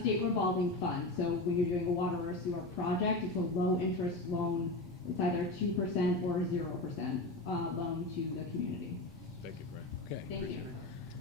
State revolving fund. So when you're doing a water or sewer project, it's a low interest loan. It's either 2% or 0% loan to the community. Thank you, Greg. Okay. Thank you.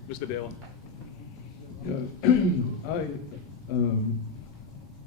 Mr. Dale.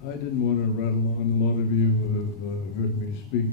I didn't want to rattle on. A lot of you have heard me speak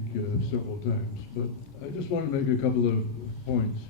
several times, but I just want to make a couple of points.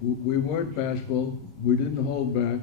We weren't bashful. We didn't hold back.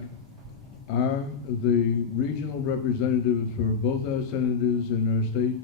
The regional representatives for both our senators and our state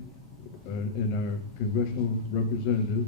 and our congressional representative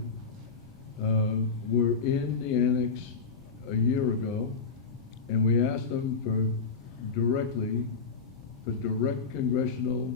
were in the annex a year ago, and we asked them for direct congressional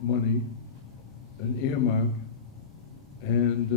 money, an earmark, and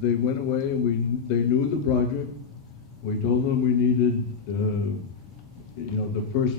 they went away, and they knew the project. We told them we needed the first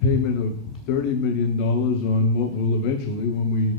payment of $30 million on what will eventually, when we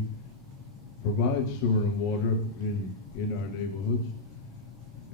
provide sewer and water in our neighborhoods.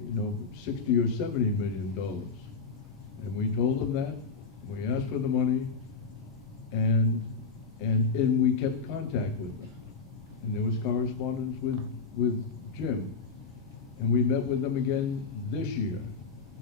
$60 or $70 million. And we told them that, we asked for the money, and we kept contact with them. And there was correspondence with Jim. And we met with them again this year.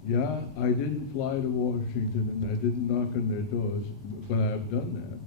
Yeah, I didn't fly to Washington and I didn't knock on their doors, but I have done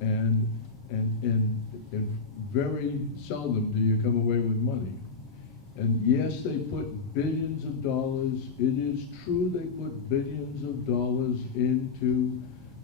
that. And very seldom do you come away with money. And yes, they put billions of dollars. It is true they put billions of dollars into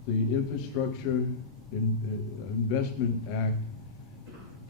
the Infrastructure Investment Act,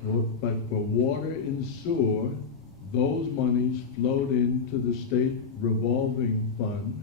but for water and sewer, those monies flowed into the state revolving fund.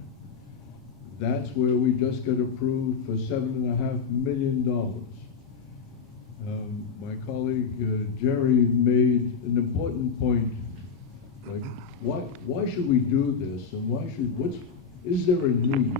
That's where we just got approved for $7.5 million. My colleague Jerry made an important point. Like, why should we do this, and is there a need?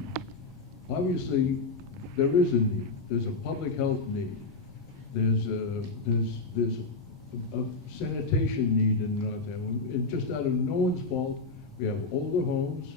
Obviously, there is a need. There's a public health need. There's a sanitation need in Northampton. And just out of no one's fault, we have older homes,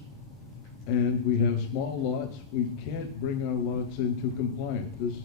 and we have small lots. We can't bring our lots into compliance.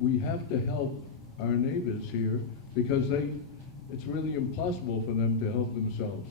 We have to help our neighbors here, because it's really impossible for them to help themselves.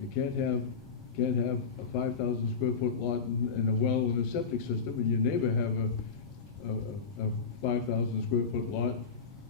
You can't have a 5,000 square foot lot and a well and a septic system, and your neighbor have a 5,000 square foot lot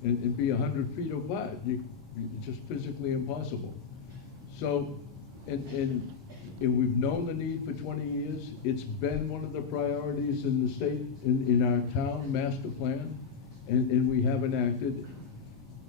and be 100 feet apart. It's just physically impossible. So, and we've known the need for 20 years. It's been one of the priorities in the state, in our town master plan, and we haven't acted.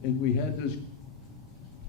And we had this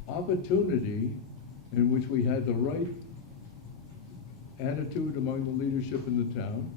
opportunity in which we had the right attitude among the leadership in the town,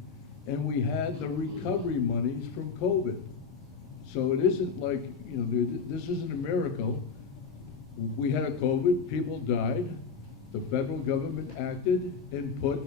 and we had the recovery monies from COVID. So it isn't like, this isn't a miracle. We had a COVID, people died, the federal government acted and put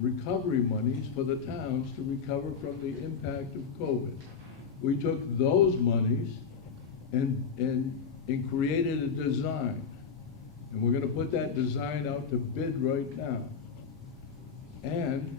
recovery monies for the towns to recover from the impact of COVID. We took those monies and created a design. And we're gonna put that design out to bid right now. And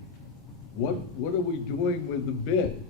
what are we doing with the bid?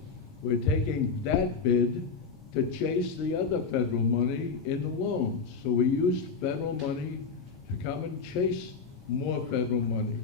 We're taking that bid to chase the other federal money in the loans. So we used federal money to come and chase more federal money.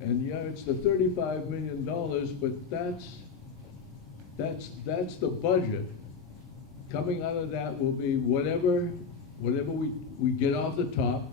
And yeah, it's the $35 million, but that's the budget. Coming out of that will be whatever we get off the top,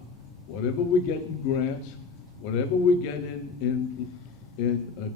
whatever we get in grants, whatever we get in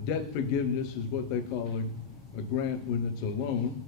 debt forgiveness is what they call a grant when it's a loan.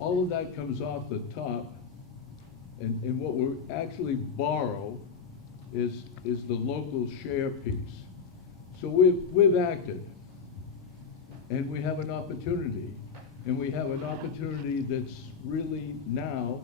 All of that comes off the top, and what we actually borrow is the local share piece. So we've acted, and we have an opportunity, and we have an opportunity that's really now,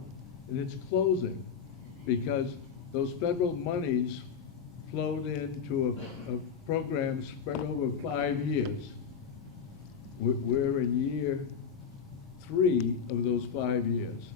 and it's closing, because those federal monies flowed into a program spread over 5 years. We're in year 3 of those 5 years.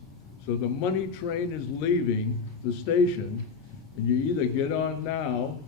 So the money train is leaving the station, and you either get on now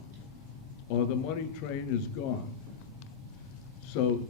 or the money train is gone. So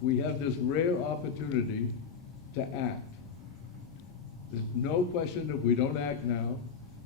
we have this rare opportunity to act. There's no question that we don't act now.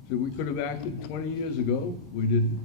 So we could have acted 20 years ago, we didn't.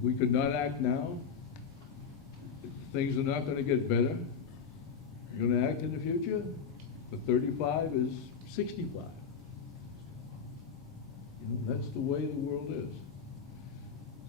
We could not act now. Things are not going to get better. You're going to act in the future? The 35 is 65. That's the way the world is.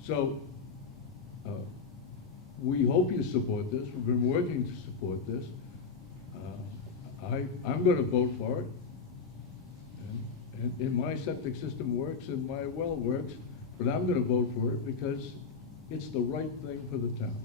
So we hope you support this. We've been working to support this. I'm going to vote for it. And my septic system works and my well works, but I'm going to vote for it because it's the right thing for the town.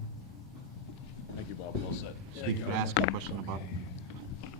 Thank you, Bob. Well said. Steve, can I ask a question about?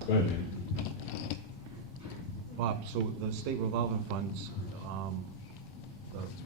Go ahead, man. Bob, so the state revolving funds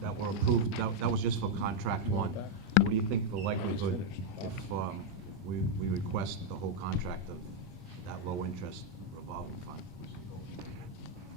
that were approved, that was just for contract 1. What do you think the likelihood if we request the whole contract of that low interest revolving fund?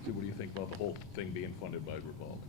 What do you think about the whole thing being funded by revolving?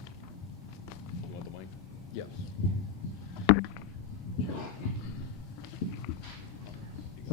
You want the mic? Yes.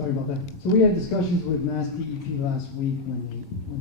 Sorry about that. So we had discussions with Mass DEP last week when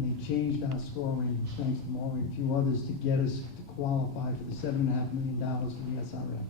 they changed our scoring, thanks to Maury and a few others, to get us to qualify for the $7.5 million for the SRF.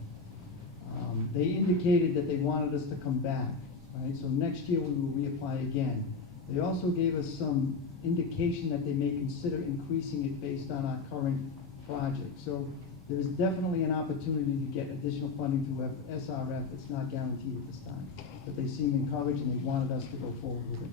They indicated that they wanted us to come back, right? So next year we will reapply again. They also gave us some indication that they may consider increasing it based on our current project. So there's definitely an opportunity to get additional funding through SRF. It's not guaranteed at this time, but they seem encouraged and they wanted us to go forward with it.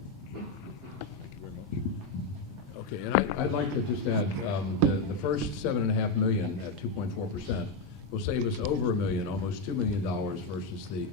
Okay, and I'd like to just add, the first $7.5 million at 2.4% will save us over $1 million, almost $2 million versus the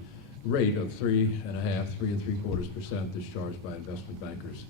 rate of 3.75% discharged by investment bankers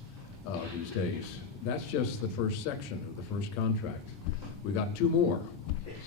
these days. That's just the first section of the first contract. We got 2 more.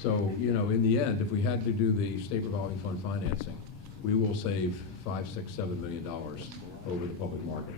So, you know, in the end, if we had to do the state revolving fund financing, we will save $5, $6, $7 million over the public market.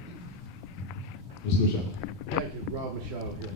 Mr. Luciano. Thank you, Rob Machado here.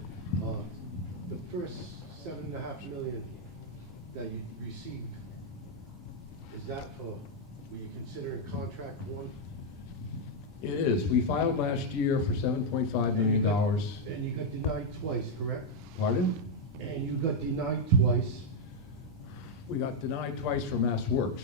The first $7.5 million that you received, is that for, were you considering contract one? It is. We filed last year for $7.5 million. And you got denied twice, correct? Pardon? And you got denied twice. We got denied twice for Mass Works.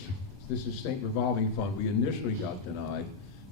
This is state revolving fund. We initially got denied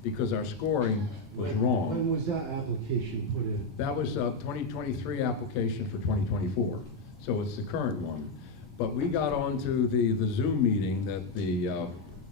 because our scoring was wrong. When was that application put in? That was a 2023 application for 2024, so it's the current one. But we got onto the Zoom meeting that the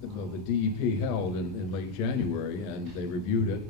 DEP held in late January, and they reviewed it,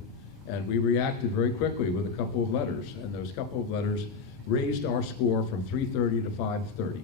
and we reacted very quickly with a couple of letters, and those couple of letters raised our score from 330 to 530.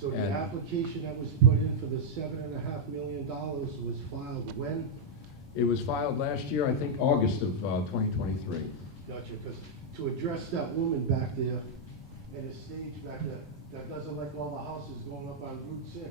So the application that was put in for the $7.5 million was filed when? It was filed last year, I think August of 2023. Gotcha, because to address that woman back there in a stage back there that doesn't like all the houses going up on Route 6,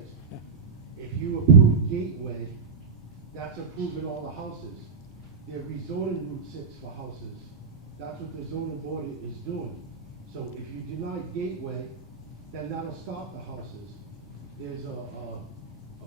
if you approve Gateway, that's approving all the houses. They're rezoning Route 6 for houses. That's what the zoning board is doing. So if you deny Gateway, then that'll stop the houses. There's a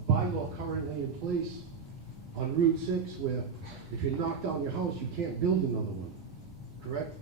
bylaw currently in place on Route 6 where if you knock down your house, you can't build another one, correct?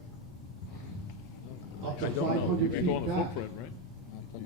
Up to 500 feet back. Right?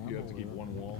You have to keep one wall.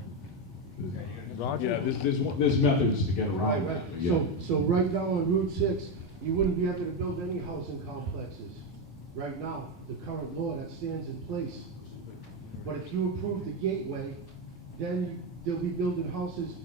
Yeah, there's methods to get around Right. that. Yeah. So right now on Route 6, you wouldn't be able to build any housing complexes. Right now, the current law that stands in place. But if you approve the Gateway, then they'll be building houses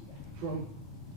from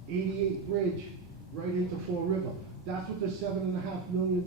88 Bridge right into Fall River. That's what the $7.5 million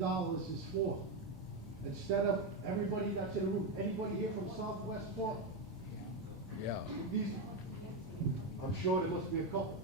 is for. Instead of everybody that's in the room, anybody here from Southwest Florida? Yeah. I'm sure there must be a couple.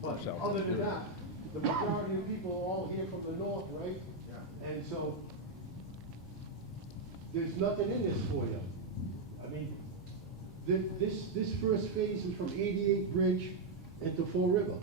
But other than that, the majority of people are all here from the north, right? Yeah. And so there's nothing in this for you. I mean, this first phase is from 88 Bridge into Fall River.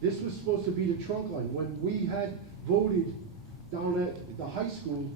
This was supposed to be the trunk line. When we had voted down at the high school,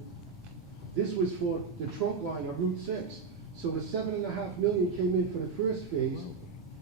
this was for the trunk line on Route 6. So the $7.5 million came in for the first phase,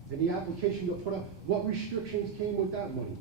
and the application got put up. What restrictions came with that money?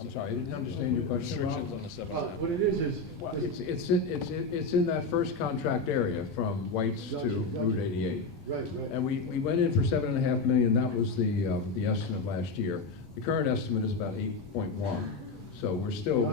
I'm sorry, I didn't understand your question. Restrictions on the 7.5. What it is. Well, it's in that first contract area from White's to Route 88. Right. And we went in for $7.5 million. That was the estimate last year. The current estimate is about 8.1. So we're still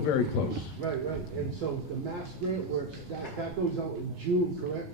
very close. Right. And so the Mass Grant Works, that goes out in June, correct?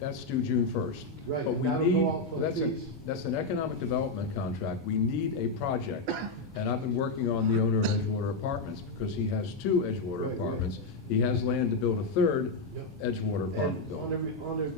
That's due June 1st. Right, But and we that'll need, go out for fees. that's an economic development contract. We need a project. And I've been working on the owner of Edgewater Apartments because he has 2 Edgewater Right. apartments. He has land to build a 3rd Yep. Edgewater apartment And building.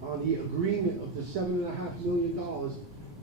on the agreement of the $7.5 million,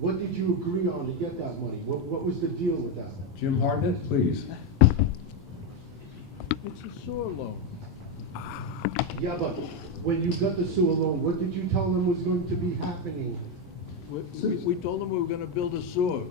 what did you agree on to get that money? What was the deal with that? Jim Hartnett, please. It's a sewer loan. Yeah, but when you got the sewer loan, what did you tell them was going to be happening? We told them we were gonna build a sewer.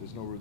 There's no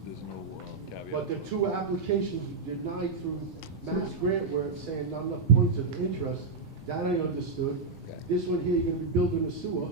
caveat. But the 2 applications denied through Mass Grant were saying not enough points of interest. That I understood. This one here, you're gonna be building a sewer.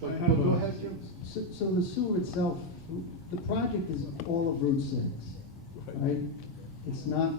But go ahead, Jim. So the sewer itself, the project is all of Route 6, right? It's not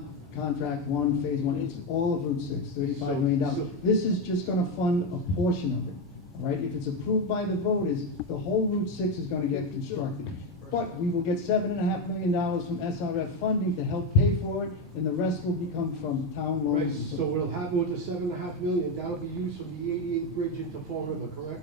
contract one, phase one, it's all of Route 6, $35 million. So- This is just gonna fund a portion of it, all right? If it's approved by the voters, the whole Route 6 is gonna get constructed. But we will get $7.5 million from SRF funding to help pay for it, and the rest will become from town loans. Right, so what'll happen with the $7.5 million, that'll be used from the 88th bridge into Fall River, correct?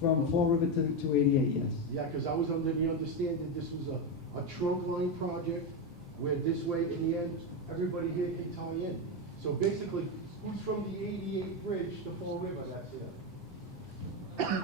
From Fall River to 88, yes. Yeah, because I was under the understanding this was a trunk line project, where this way, in the end, everybody here can tie in. So basically, who's from the 88th bridge to Fall River, that's it.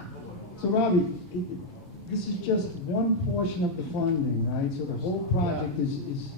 So Robbie, this is just one portion of the funding, right? So the whole project is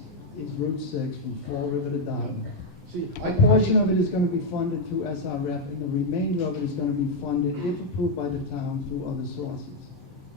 Route 6 from Fall River to Dartmouth. See, A portion of it is gonna be funded through SRF, and the remainder of it is gonna be funded, if approved by the town, through other sources.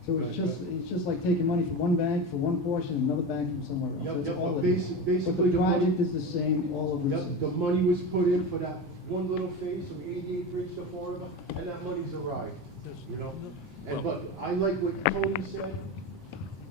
So it's just like taking money from one bank for one portion, another bank from somewhere else. Yep, That's yep, all but it is. basically But the the money- project is the same, all of Route 6. Yep, the money was put in for that one little phase from 88th bridge to Fall River, and that money's arrived, you know? And, but I like what Tony said,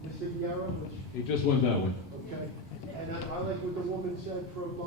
Mr. Guerra, which, He just went that way. okay, and I like what the woman said from,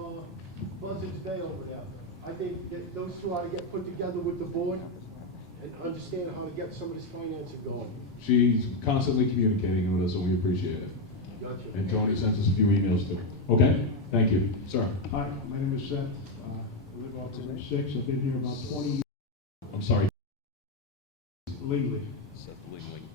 Buzzards Bay over there. I think that those two ought to get put together with the board and understand how to get some of this financing going. She's constantly communicating with us, and we appreciate it. Gotcha. And Tony sent us a few emails too. Okay, thank you. Sir, Hi, my name is Seth. I live off of Route 6. I've been here about 20 years I'm sorry. legally. Seth Lingling.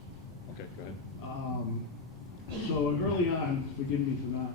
Okay, go ahead. So early on, forgive me for not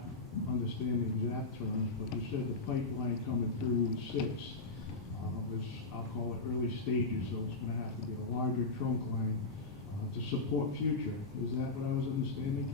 understanding exact terms, but you said the pipeline coming through Route 6 is, I'll call it early stages, so it's going to have to be a larger trunk line to support future. Is that what I was understanding?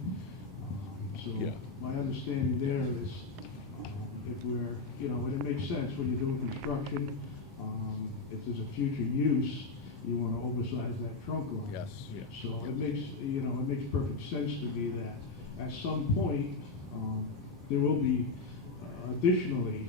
So Yeah. my understanding there is if we're, and it makes sense when you're doing construction, if there's a future use, you want to oversize that trunk line. Yes. Yeah. So it makes, it makes perfect sense to me that at some point, there will be additionally,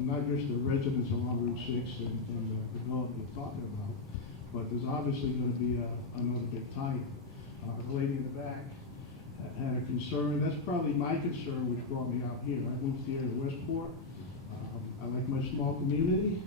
not just the residents along Route 6 and the development you're talking about, but there's obviously going to be another big tie-in. The lady in the back had a concern. That's probably my concern, which brought me out here. I moved here to Westport. I like my small community.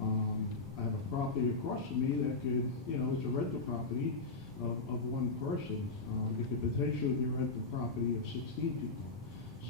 I have a property across from me that could, it's a rental property of one person. It could potentially be a rental property of 16 people.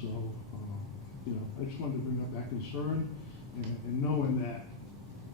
So, I just wanted to bring up that concern and knowing that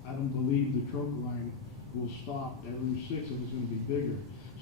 I don't believe the trunk line will stop at Route 6 and it's going to be bigger.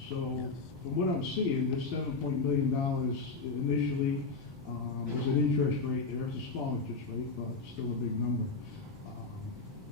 So, from what I'm seeing, this $7 million initially, there's an interest rate there. It's a small interest rate, but it's still a big number.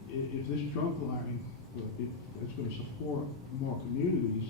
If this trunk line, if it's going to support more communities,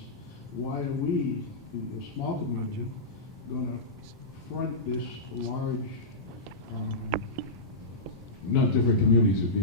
why are we, the small community, going to front this large? Not different communities, it'd be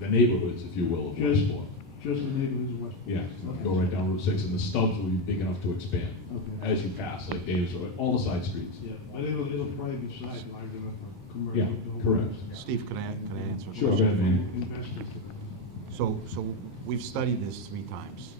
the neighborhoods, if you will, of Westport. Just the neighborhoods of Westport? Yeah, Okay. go right down Route 6, and the stubs will be big enough to expand Okay. as you pass, like Dave's, all the side streets. Yeah, but it'll probably be sidelined enough for commercial. Yeah, buildings. correct. Steve, could I answer? a Sure, go question? ahead, Manny. Investors. So we've studied this 3 times.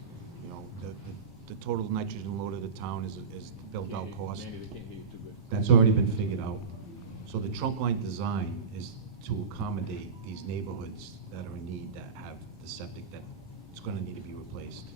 The total nitrogen load of the town is the built out cost. That's already been figured out. So the trunk line design is to accommodate these neighborhoods that are in need, that have the septic that it's gonna need to be replaced.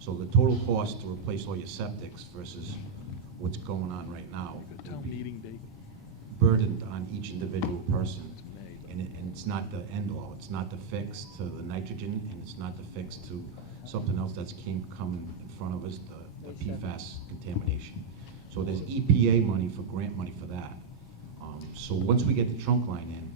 So the total cost to replace all your septics versus what's going on right now would be burdened on each individual person. And it's not the end all, it's not the fix to the nitrogen, and it's not the fix to something else that's coming in front of us, the PFAS contamination. So there's EPA money for grant money for that. So once we get the trunk line in,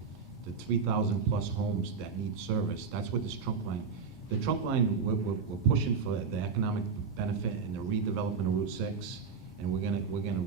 the 3,000 plus homes that need service, that's what this trunk line, the trunk line, we're pushing for the economic benefit and the redevelopment of Route 6, and we're gonna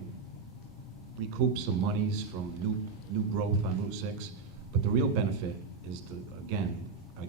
recoup some monies from new growth on Route 6. But the real benefit is to, again, I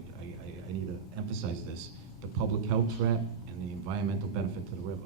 need to emphasize this, the public health threat and the environmental benefit to the river.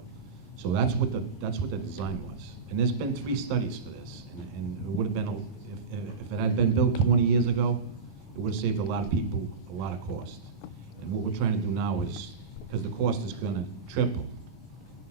So that's what the design was. And there's been 3 studies for this, and it would have been, if it had been built 20 years ago, it would have saved a lot of people a lot of cost. And what we're trying to do now is, because the cost is gonna triple,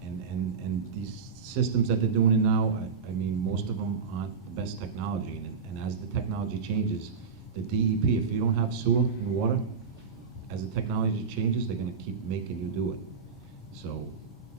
and and these systems that they're doing it now, I mean, most of them aren't the best technology, and as the technology changes, the DEP, if you don't have sewer and water, as the technology changes, they're gonna keep making you do it. So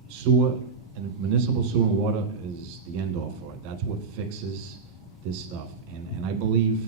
sewer and municipal sewer and water is the end all for it. That's what fixes this stuff. And I believe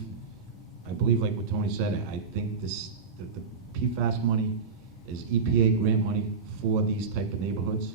like what Tony said, I think that the PFAS money is EPA grant money for these type of neighborhoods.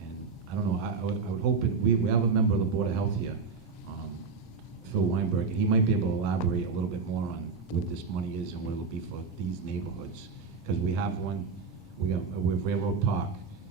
And I don't know, I would hope we have a member of the Board of Health here, Phil Weinberg, and he might be able to elaborate a little bit more on what this money is and what it'll be for these neighborhoods. Because we have Railroad Park,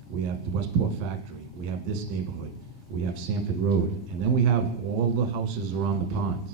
we have the Westport Factory, we have this neighborhood, we have Sanford Road, and then we have all the houses around the pond.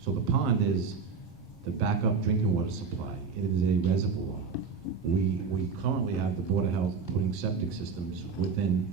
So the pond is the backup drinking water supply. It is a reservoir. We currently have the Board of Health putting septic systems within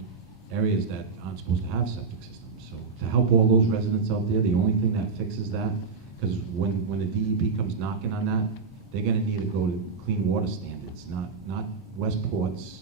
areas that aren't supposed to have septic systems. So to help all those residents out there, the only thing that fixes that, because when the DEP comes knocking on that, they're gonna need to go to clean water standards, not Westport's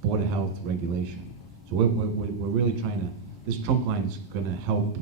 Board of Health regulation. So we're really trying to, this trunk line is gonna help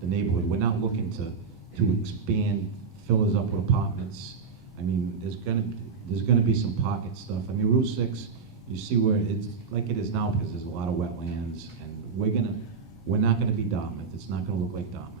the neighborhood. We're not looking to expand, fill us up with apartments. I mean, there's gonna be some pocket stuff. I mean, Route 6, you see where it's like it is now because there's a lot of wetlands, and we're not gonna be Dartmouth. It's not gonna look like Dartmouth.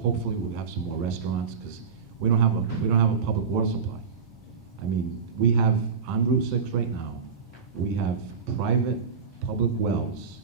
Hopefully we'll have some more restaurants because we don't have a public water supply. I mean, we have on Route 6 right now, we have private public wells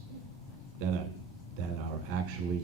that are actually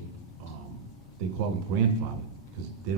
they call them grandfathered because they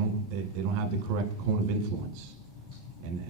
don't have the correct cone of influence, and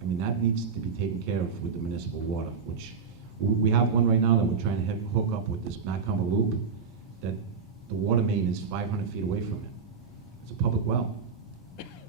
I mean that needs to be taken care of with the municipal water, which we have one right now that we're trying to hook up with this Macomber Loop, that the water main is 500 feet away from it. It's a public well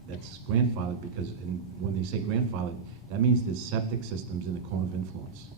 that's grandfathered because, and when they say grandfathered, that means there's septic systems in the cone of influence.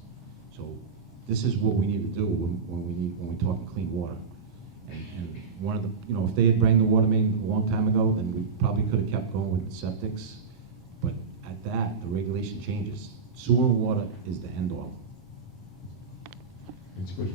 So this is what we need to do when we talk clean water. And one of the, you know, if they had bring the water main a long time ago, then we probably could have kept going with the septics. But at that, the regulation changes. Sewer and water is the end all. That's good.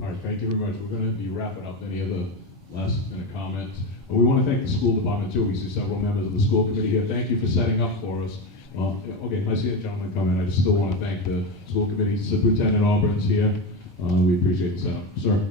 All right, thank you very much. We're going to be wrapping up. Any other last minute comments? But we want to thank the school department too. We see several members of the school committee here. Thank you for setting up for us. Okay, I see a gentleman come in. I just still want to thank the school committee. Superintendent Auburn's here. We appreciate the setup. Sir.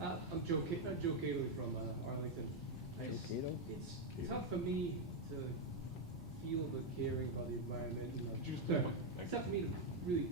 I'm Joe Cato from Arlington. It's tough for me to feel the caring about the environment. You know, it's tough for me to really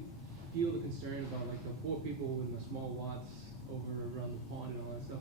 feel the concern about like the poor people in the small lots over around the pond and all that stuff.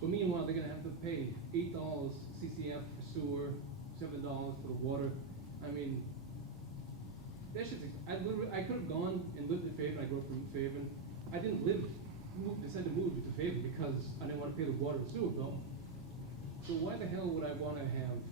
But meanwhile, they're gonna have to pay $8 CCF for sewer, $7 for the water. I mean, that shit's, I could have gone and lived in Fairhaven. I grew up in Fairhaven. I didn't decided to move to Fairhaven because I didn't want to pay the water and sewer bill. So why the hell would I want to have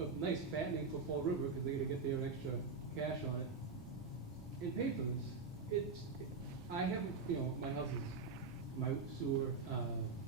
a nice fattening for Fall River because they're gonna get their extra cash on it and pay for this? I haven't, you know, my house is, my sewer,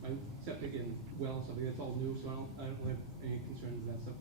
my septic and well, something that's all new, so I don't have any concerns with that stuff.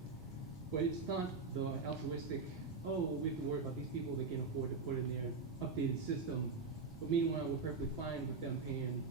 But it's not the altruistic, oh, we have to worry about these people that can't afford to put in their updated system. But meanwhile, we're perfectly fine with them paying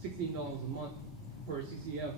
$16 a month per CCF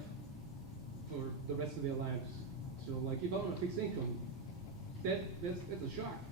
for the rest of their lives. So like if I'm on a fixed income, that's a shock.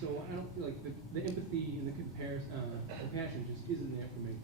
So I don't feel like the empathy and the compassion just isn't there for me.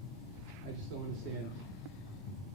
I just don't understand.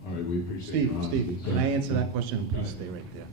All right, we appreciate Steve, can I answer that question? Please stay right there.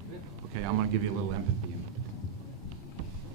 Okay, I'm gonna give you a little empathy.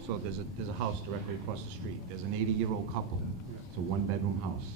So there's a house directly across the street. There's an 80-year-old couple. It's a one-bedroom house.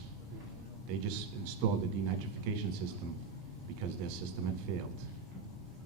They just installed the denitrification system because their system had failed.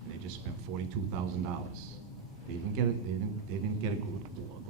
And they just spent $42,000. They didn't get it. They didn't get a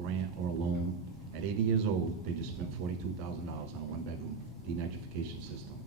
grant or a loan. At 80 years old, they just spent $42,000 on a one-bedroom denitrification system.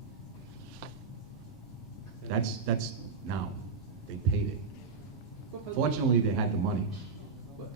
That's now. They paid it. Fortunately, they had the money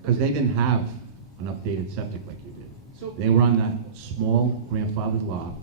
because they didn't have an updated septic like you did. They were on that small grandfathered lot.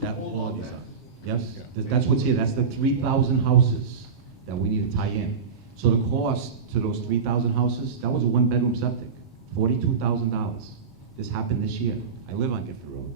That all of these are. Yes, that's what's here. That's the 3,000 houses that we need to tie in. So the cost to those 3,000 houses, that was a one-bedroom septic, $42,000. This happened this year. I live on Gifford Road.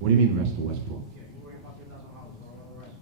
What do you mean the rest of Westport? Okay, you're worried about 10,000 houses, what about the rest?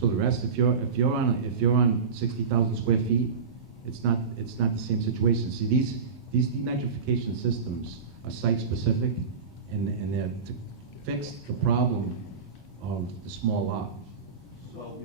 So the rest, if you're on 60,000 square feet, it's not the same situation. See, these denitrification systems are site-specific, and they're to fix the problem of the small lot. So,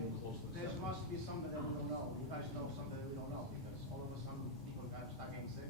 there must be something that we don't know. You guys know something that we don't know, because all of a sudden, people got start getting sick,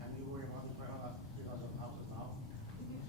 and you're worrying about 3,000 houses now.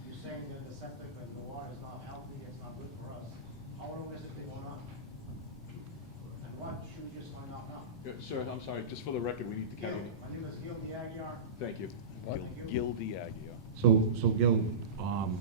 You're saying that the septic and the water is not healthy, it's not good for us. How long has it been going on? And what should we just find out now? Sir, I'm sorry, just for the record, we need to Gil, carry. my name is Gil Diaguiar. Thank you. What? Gil Diageo. So Gil, I'm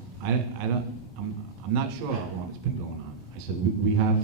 not sure how long it's been going on. I said, we have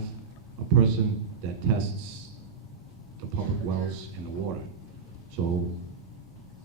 a person that tests the public wells and the water. So,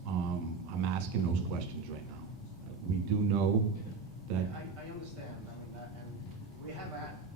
I'm asking those questions right now. We do know that. I understand, I mean, that, and we have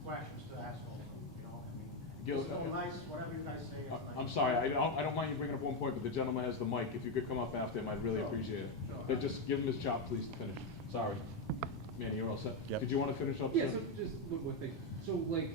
questions to ask all of them, you know, I mean, Gil, it's so nice, whatever you guys say. It's nice. I'm sorry, I don't mind you bringing up one point, but the gentleman has the mic. If you could come up after him, I'd really Sure. appreciate it. Sure. But just give him his chop, please, to finish. Sorry. Manny, you're all set? Yep. Did you want to finish up, Yeah, sir? so just one more thing. So like,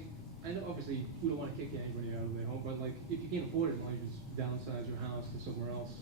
I know obviously we don't wanna kick anybody out of their home, but like, if you can't afford it, why don't you just downsize your house to somewhere else?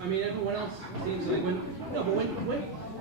I mean, everyone else seems like when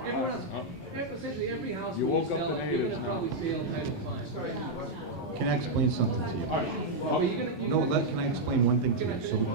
everyone else, essentially every house You when woke up sell the it, you're natives gonna now. probably sell title fine. Can I explain something to you? All right. But you're gonna- Can I explain one thing to Can you? I So, finish?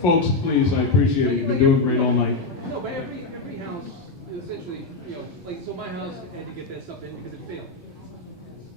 Folks, please, I appreciate it. You've been doing great all night. No, but every house, essentially, you know, like, so my house had to get that stuff in because it failed.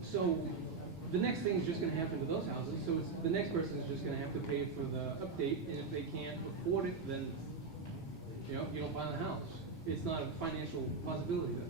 So, the next thing is just gonna happen to those houses, so it's, the next person is just gonna have to pay for the update, and if they can't afford it, then, you know, you don't buy the house. It's not a financial possibility then.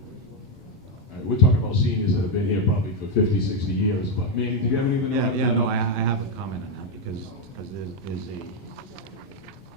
All right, we're talking about seniors that have been here probably for 50, 60 years, but Manny, do you have anything? I have a comment on that because there's a,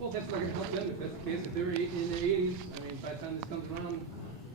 Well, that's not gonna help them if that's the case, if they're in their 80s, I mean, by the time this comes around,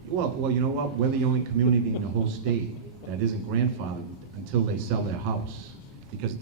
well, you know what? We're the only community in the whole state that isn't grandfathered until they sell their house. Because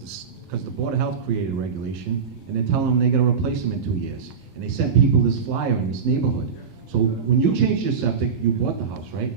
the Board of Health created a regulation, and they're telling them they gotta replace them in 2 years. And they sent people this flyer in this neighborhood. So when you changed your septic, you bought the house, right?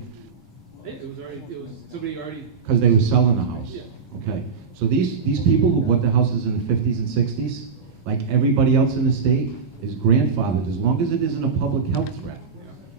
it was somebody already, Because they were selling the house. Yeah. Okay, so these people who bought the houses in the 50s and 60s, like everybody else in the state, is grandfathered as long as it isn't a public health threat.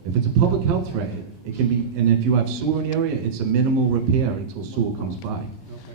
If it's a public health threat, it can be, and if you have sewer in the area, it's a minimal repair until sewer comes by.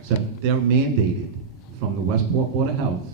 So they're mandated from the Westport Board of Health,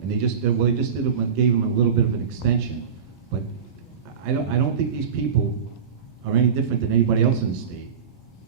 and they just gave them a little bit of an extension. But I don't think these people are any different than anybody else in the state.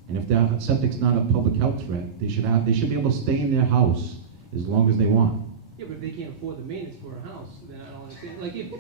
And if their septic's not a public health threat, they should be able to stay in their house as long as they want. yeah, but if they can't afford the maintenance for a house, then I don't understand. Like, if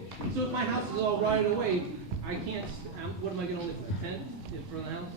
my house is all rotted away, I can't, what am I gonna live in, a tent for the house?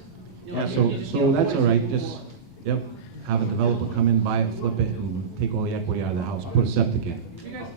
You know, Yeah, you just so can't that's afford all it. right, just, yep, have a developer come in, buy it, flip it, and take all the equity out of the house, put a septic in. You guys,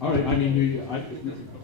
All right, I mean,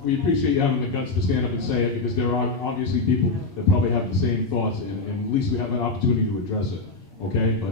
we appreciate you having the guts to stand up and say it, because there are obviously people that probably have the same thoughts, and at least we have an opportunity to address it, okay? But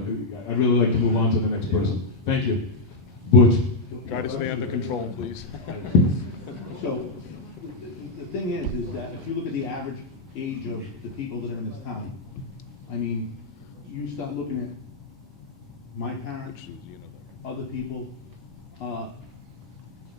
I'd really like to move on to the next person. Thank you. Butch, try to stay under control, please. So, the thing is that if you look at the average age of the people that are in this town, I mean, you start looking at my parents, other people,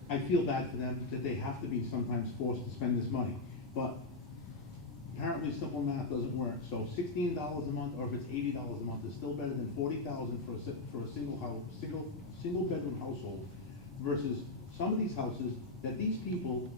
I feel bad for them that they have to be sometimes forced to spend this money. But apparently simple math doesn't work. So $16 a month, or if it's $80 a month, is still better than $40,000 for a single house, single bedroom household, versus some of these houses that these people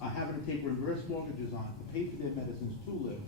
are having to take reverse mortgages on to pay for their medicines to live,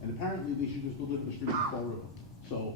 and apparently they should just go live in the streets of Fall River. So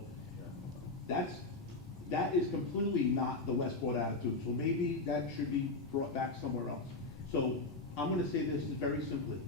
that is completely not the Westport attitude. So maybe that should be brought back somewhere else. So I'm going to say this very simply: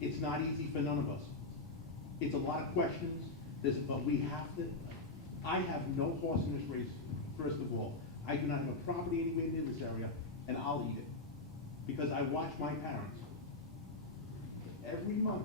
it's not easy for none of us. It's a lot of questions, but we have to. I have no horse in this race. First of all, I do not have a property anywhere near this area, and I'll eat it because I watch my parents every month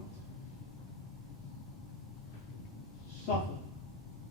suffer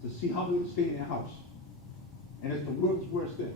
to see how they would stay in their house. And it's the world's worst thing.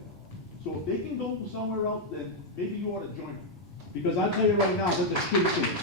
So if they can go somewhere else, then maybe you ought to join them. Because I'll tell you right now, that's a shitty thing.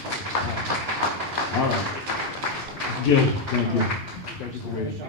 All right. Gil, thank you. Thank you for waiting.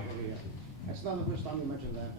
It's not the first time you mentioned that,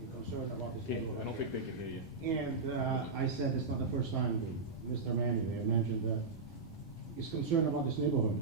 you're concerned about this neighborhood. I don't think they can hear you. And I said it's not the first time Mr. Manny there mentioned that he's concerned about this neighborhood.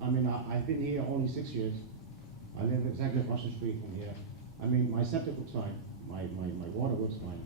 I mean, I've been here only 6 years. I live exactly across the street from here. I mean, my septic looks fine, my water works fine.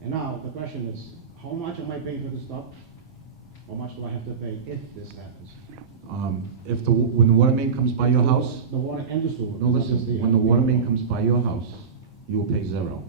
And now, the question is, how much am I paying for this stuff? How much do I have to pay if this happens? When the water main comes by your house, The water and the sewer. no, listen, when the water main comes by your house, you will pay zero,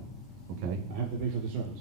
okay? I have to pay for the service.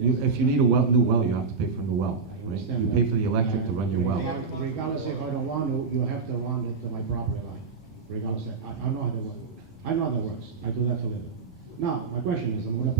If you need a new well, you have to pay for the well, right? understand You that. pay for the electric to run your well. Regardless if I don't want to, you have to run it to my property line. Regardless, I know how that works. I know how that works. I do that for a living. Now, my question is, I'm gonna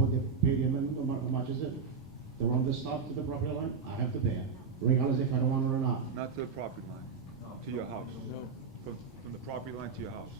pay the amendment, how much is it? To run this stuff to the property line, I have to pay it, regardless if I don't want it or not. Not to the property line, to your house. From the property line to your house.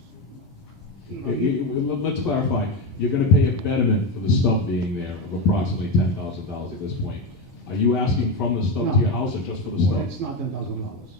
Let's clarify, you're gonna pay a betterment for the stub being there of approximately $10,000 at this point. Are you asking from the stub to your house or just for the Well, stub? it's not $10,000.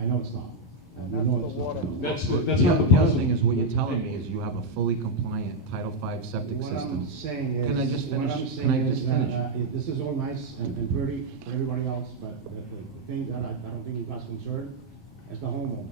I know it's not. And you know it's not. That's not the The other puzzle. thing is, what you're telling me is you have a fully compliant Title V septic What system. I'm saying is, Can I just finish? what I'm Can I saying just is that, finish? this is all nice and pretty for everybody else, but the thing that I don't think you guys concerned is the homeowner.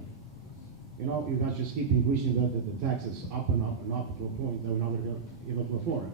You know, you guys just keep increasing the taxes up and up and up to a point that we're not gonna be able to afford it.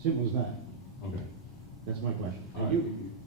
Simple as that. Okay, That's my question. all right,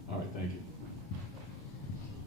all right, thank you.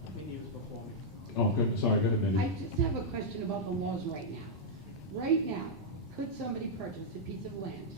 I think he was before me. Oh, good, sorry, go ahead, I Mindy. just have a question about the laws right now. Right now, could somebody purchase a piece of land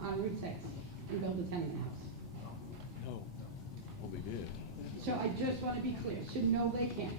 on Route 6 and build a tenement house? No, oh, they did. So I just want to be clear, so no, they can't.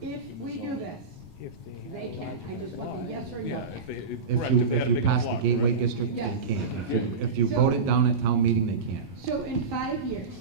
If we do this, they can. I just want a yes or no. Yeah, if they, If correct, you, if they had if a you big pass the block, gateway right? district, they Yes. can't. If you So- vote it down at town meeting, they can't. So in 5 years,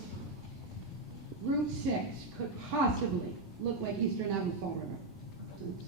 Route 6 could possibly look like Eastern Avenue Fall River. Since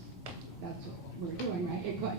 that's what we're doing, right? It could,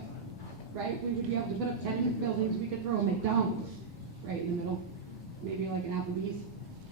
right? We would be able to put up tenement buildings, we could throw a McDonald's right in the middle, maybe like an Applebee's.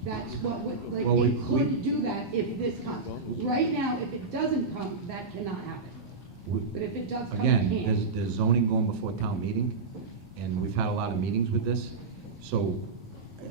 That's what would, like, Well, it we- could do that if this comes. Right now, if it doesn't come, that cannot happen. But if it does come, it Again, can. there's zoning going before town meeting, and we've had a lot of meetings with this. So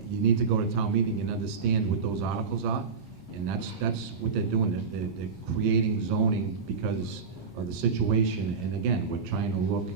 you need to go to town meeting and understand what those articles are. And that's what they're doing. They're creating zoning because of the situation. And again, we're trying to look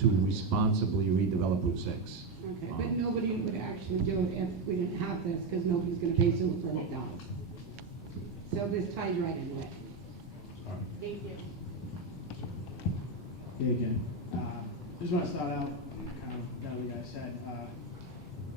to responsibly redevelop Route 6. Okay, but nobody would actually do it if we didn't have this, because nobody's gonna pay sewer for McDonald's. So this ties right into it. Thank you. Yeah, again, just want to start out, kind of, what you guys said.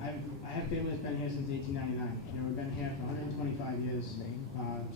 I have family that's been here since 1899. You know, we've been here for 125 years.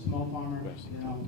Small farmer, you know.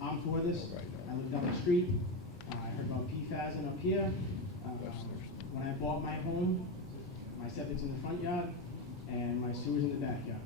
I'm for this. I live down the street. I heard about PFAS up here. When I bought my home, my septic's in the front yard and my sewer's in the backyard.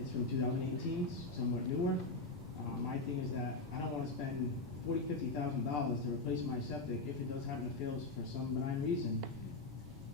It's from 2018, somewhat newer. My thing is that I don't want to spend $40,000, $50,000 to replace my septic if it does happen to fail for some benign reason,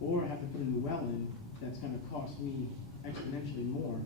or have to put a new well in that's going to cost me exponentially more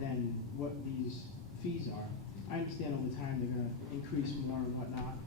than what these fees are. I understand over time they're going to increase more and whatnot,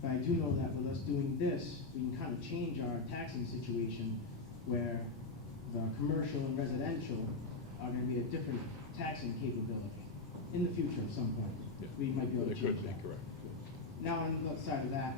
but I do know that with us doing this, we can kind of change our taxing situation where the commercial and residential are going to be a different taxing capability in the future at some point. We might be able to change that. Correct. Now, on the other side of that,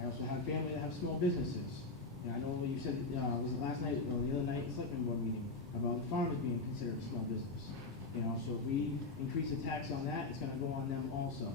I also have family that have small businesses. And I know you said, was it last night or the other night, selectmen board meeting, about farmers being considered a small business. You know, so if we increase the tax on that, it's gonna go on them also.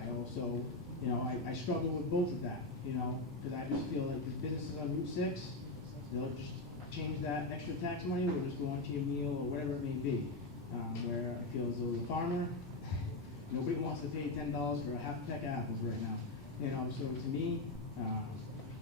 I also, you know, I struggle with both of that, you know, because I just feel like the businesses on Route 6, they'll just change that extra tax money, or just go onto your meal or whatever it may be. Where I feel as though the farmer, nobody wants to pay $10 for a half a peck of apples right now. You know, so to me,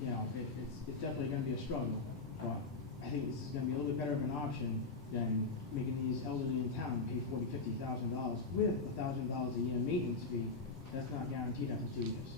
you know, it's definitely going to be a struggle. But I think this is going to be a little bit better of an option than making these elderly in town pay $40,000, $50,000 with $1,000 a year maintenance fee. That's not guaranteed after 2 years.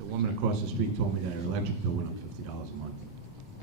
The woman across the street told me that her electric bill went up $50 a month.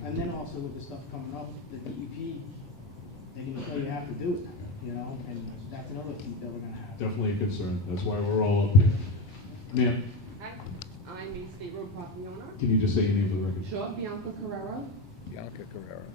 And then also with the stuff coming up, the DEP, they're going to tell you have to do it. you know, and that's another fee that we're gonna have. Definitely a concern. That's why we're all up here. Ma'am, Hi, I'm a state road property owner. can you just say your name for the record? Sure, Bianca Carrera. Bianca Carrera.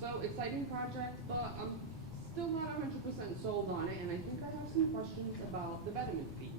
So exciting project, but I'm still not 100% sold on it, and I think I have some questions about the betterment fees.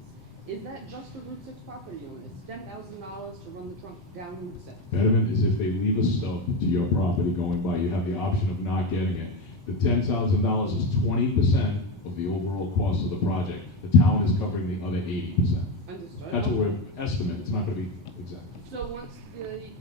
Is that just for Route 6 property owners? $10,000 to run the trunk down Route 6? Betterment is if they leave a stub to your property going by, you have the option of not getting it. The $10,000 is 20% of the overall cost of the project. The town is covering the other 80%. Understood. That's what we're estimating. It's not gonna be exact. So once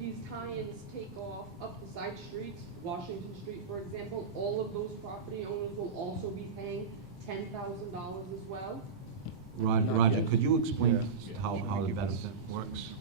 these tie-ins take off up the side streets, Washington Street, for example, all of those property owners will also be paying $10,000 as well? Roger, could you explain Yeah. how the benefit works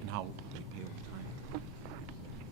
and how they pay over time?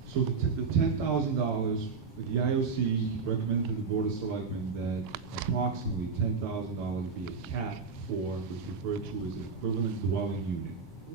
So the $10,000, the IOC recommended to the Board of Selectmen that approximately $10,000 be a cap for what's referred to as an equivalent dwelling unit.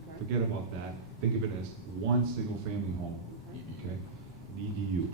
Okay. Forget about that. Think of it as one single-family home, okay? An EDU.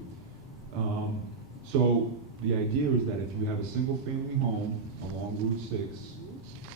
So the idea is that if you have a single-family home along Route 6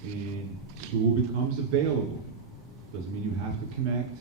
and sewer becomes available, doesn't mean you have to connect,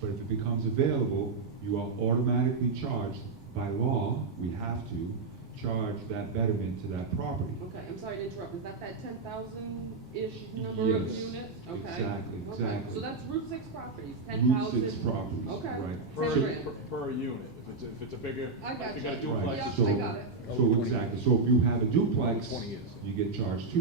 but if it becomes available, you are automatically charged, by law, we have to charge that betterment to that property. Okay, I'm sorry to interrupt. Is that 10,000-ish number of Yes, units? Okay. exactly, Okay. exactly. So that's Route 6 properties, Route 10,000? 6 properties, Okay. right. Per, 10 grand. per unit. If it's a bigger, I got if you got a you. duplex, Yeah, it's So- I got it. So exactly, so if you have a duplex, 20 years. you get charged 2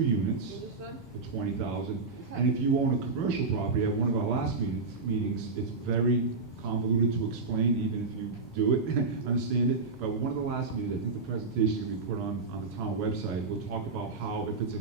units Understood? for 20,000. Okay. And if you own a commercial property, at one of our last meetings, it's very convoluted to explain, even if you do it, understand it. But one of the last meetings, I think the presentation will be put on the town website, we'll talk about how if it's a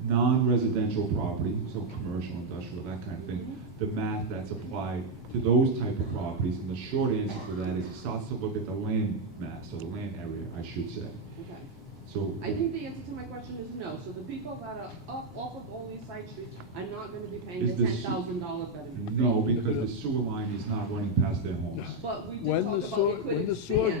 non-residential property, so commercial, industrial, that kind of thing, the math that's applied to those type of properties. And the short answer to that is it starts to look at the land mass, or the land area, I should say. Okay. So I think the answer to my question is no. So the people that are up off of all these side streets are not going to be paying the Is the su- $10,000 benefit. no, because the sewer line is not running past their homes. But we did When talk the about sewer, it could when the sewer expand.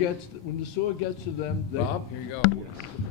gets, when the sewer gets to them, they. Bob, here you go.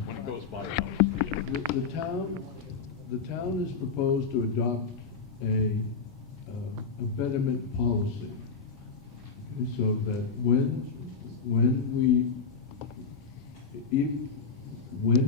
when it goes by. The town has proposed to adopt a betterment policy. Okay, so that when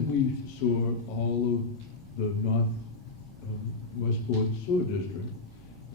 we sewer all of the North Westport Sewer District,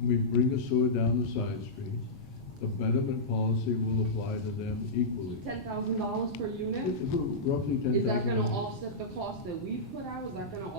and we bring a sewer down the side streets, the betterment policy will apply to them equally. $10,000 per unit? Roughly $10,000. Is that going to offset the cost that we've put out? Is that going to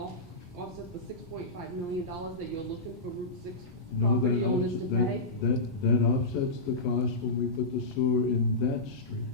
offset the $6.5 million that you're looking for Route 6 No, property owners to pay? that offsets the cost when we put the sewer in that street.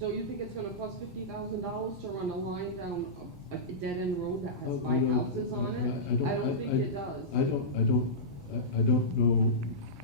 So you think it's going to cost $50,000 to run a line down a dead-end road that has Oh, 5 no, houses on it? I don't think it does. I don't know,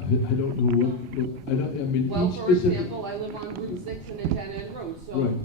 I don't know what, I mean, Well, each for specific. example, I live on Route 6 and a dead-end road, so Right.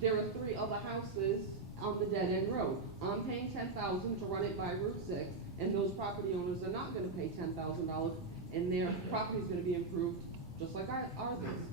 there are 3 other houses on the dead-end road. I'm paying $10,000 to run it by Route 6, and those property owners are not gonna pay $10,000, and their property's gonna be improved just like ours is.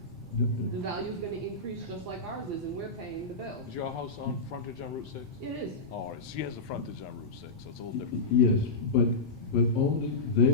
The value's gonna increase just like ours is, and we're paying the bill. Is your house on frontage on Route 6? It is. Oh, all right. She has a frontage on Route 6, so it's a little different. Yes, but only, they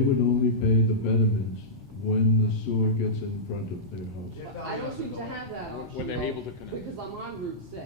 would only pay the betterments when the sewer gets in front of their house. I don't seem to have that option. When they're though, able to connect. Because I'm on Route 6.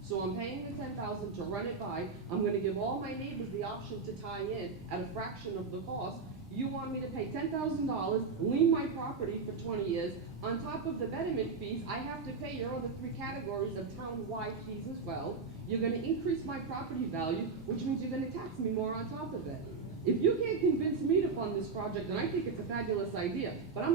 So I'm paying the $10,000 to run it by. I'm gonna give all my neighbors the option to tie in at a fraction of the cost. You want me to pay $10,000, lean my property for 20 years. On top of the betterment fees, I have to pay your other 3 categories of town-wide fees as well. You're gonna increase my property value, which means you're gonna tax me more on top of it. If you can't convince me to fund this project, and I think it's a fabulous idea, but I'm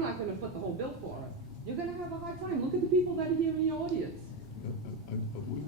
not gonna foot the whole bill for it, you're gonna have a hard time. Look at the people that are here in the audience.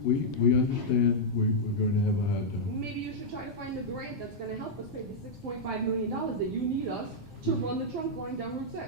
We understand we're going to have a hard time. Maybe you should try to find a grant that's gonna help us pay the $6.5 million that you need us to run the trunk line down Route 6.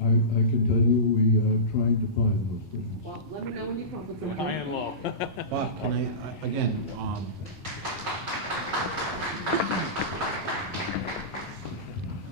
I can tell you, we are trying to find those grants. Well, let me know when you come with something. High and low. Bob, can I, again,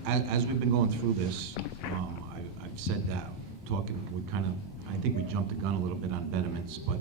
as we've been going through this, I've said that, we kind of, I think we jumped the gun a little bit on betterments, but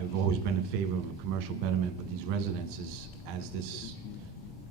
I've always been in favor of a commercial betterment, but these residences, as the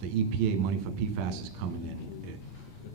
EPA money for PFAS is coming in,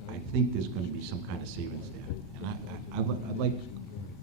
I think there's gonna be some kind of savings there. And I'd like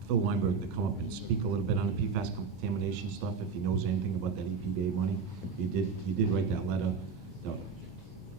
Phil Weinberg to come up and speak a little bit on the PFAS contamination stuff, if he knows anything about that EPA money. He did write that letter.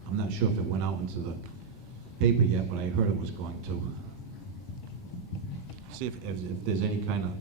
I'm not sure if it went out into the paper yet, but I heard it was going to. See if there's any kind of,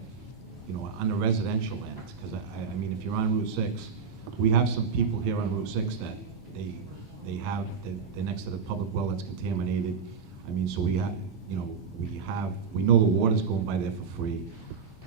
you know, on the residential end, because I mean, if you're on Route 6, we have some people here on Route 6 that they're next to the public well that's contaminated. I mean, so we have, you know, we know the water's going by there for free.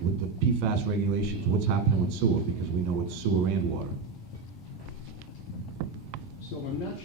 With the PFAS regulations, what's happening with sewer? Because we know it's sewer and water. So I'm not,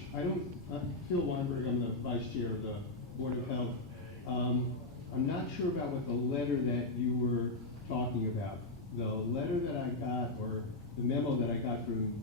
Phil Weinberg, I'm the vice chair of the Board of Health. I'm not sure about what the letter that you were talking about. The letter that I got, or the memo that I got from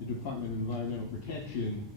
the Department of Environmental Protection,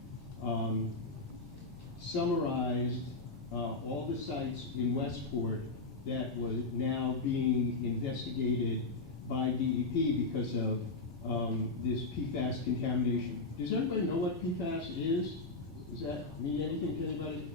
summarized all the sites in Westport that was now being investigated by DEP because of this PFAS contamination. Does everybody know what PFAS is? Does that mean anything to anybody?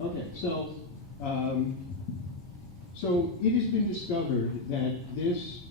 Okay, so so it has been discovered that this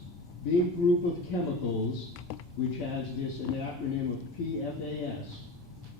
big group of chemicals, which has this an acronym of PFAS,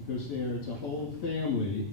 because it's a whole family,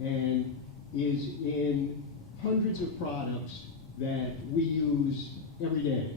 and is in hundreds of products that we use every day,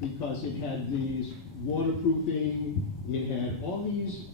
because it had these waterproofing, it had all these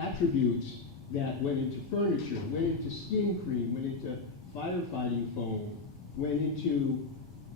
attributes that went into furniture, went into skin cream, went into firefighting foam, went into,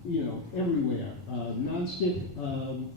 you know, everywhere, non-stick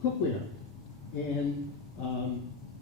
cookware, and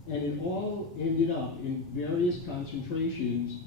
it all ended up in various concentrations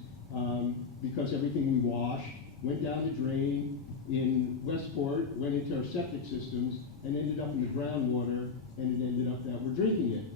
because everything we washed went down the drain in Westport, went into our septic systems, and ended up in the groundwater, and it ended up that we're drinking it.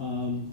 And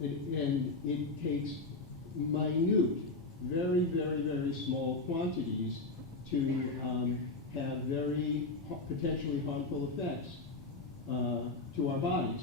it takes minute, very, very, very small quantities to have very potentially harmful effects to our bodies.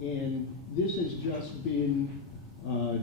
And this has just been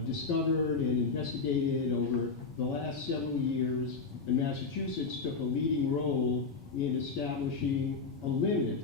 discovered and investigated over the last several years, and Massachusetts took a leading role in establishing a limit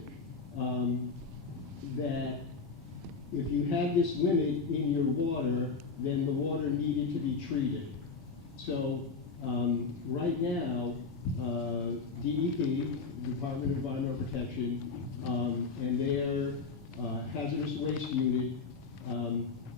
that if you had this limit in your water, then the water needed to be treated. So right now, DEP, Department of Environmental Protection, and their hazardous waste unit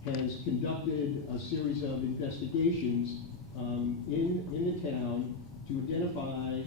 has conducted a series of investigations in the town to identify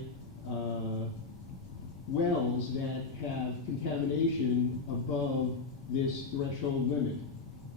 wells that have contamination above this threshold limit.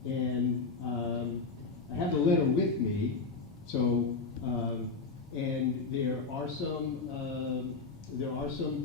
And I have the letter with me, so and there are some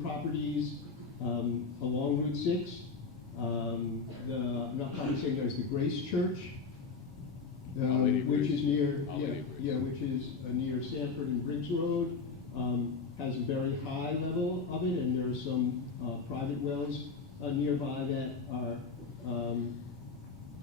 properties along Route 6. I'm not probably saying there's the Grace Church, which is near, which is near Sanford and Briggs Road, has a very high level of it, and there are some private wells nearby that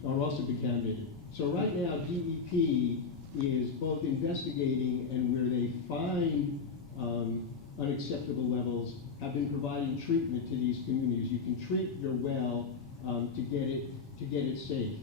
are also contaminated. So right now, DEP is both investigating, and where they find unacceptable levels, have been providing treatment to these communities. You can treat your well to get it safe.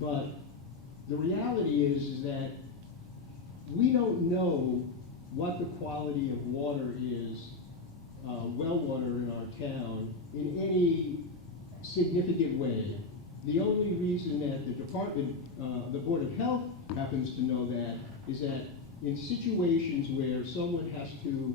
But the reality is that we don't know what the quality of water is, well water in our town, in any significant way. The only reason that the department, the Board of Health happens to know that is that in situations where someone has to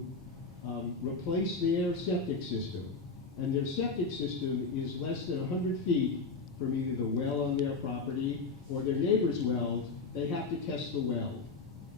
replace their septic system, and their septic system is less than 100 feet from either the well on their property or their neighbor's well, they have to test the well.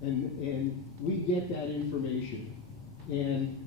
And we get that information. And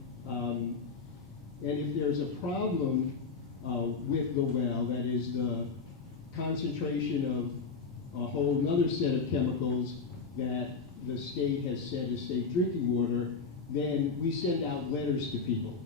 if there's a problem with the well, that is the concentration of a whole other set of chemicals that the state has said is safe drinking water, then we send out letters to people.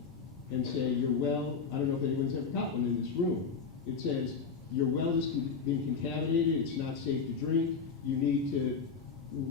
and say, your well, I don't know if anyone's ever got one in this room. It says, your well has been contaminated, it's not safe to drink, you need to,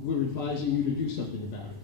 we're advising you to do something about it.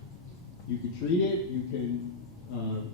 You can treat it, you can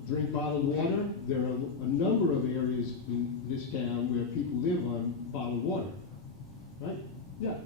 drink bottled water. There are a number of areas in this town where people live on bottled water, right? Yeah.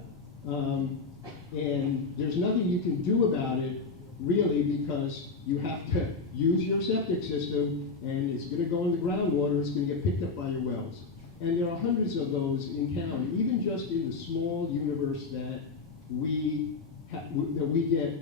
And there's nothing you can do about it, really, because you have to use your septic system, and it's going to go in the groundwater, it's going to get picked up by your wells. And there are hundreds of those in town, even just in the small universe that we get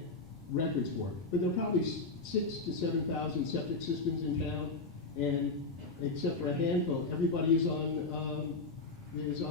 records for. But there are probably 6,000 to 7,000 septic systems in town, and except for a handful, everybody is on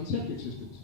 septic systems.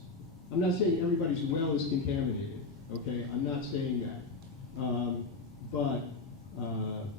I'm not saying everybody's well is contaminated, okay? I'm not saying that. But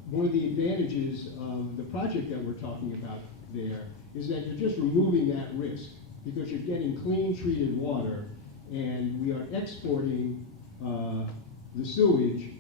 one of the advantages of the project that we're talking about there is that you're just removing that risk, because you're getting clean treated water, and we are exporting the sewage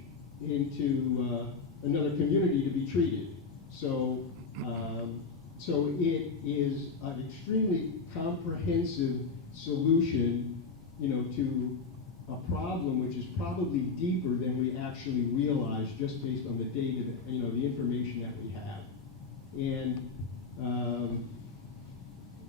into another community to be treated. So, so it is an extremely comprehensive solution, you know, to a problem which is probably deeper than we actually realize just based on the data, that, you know, the information that we have. And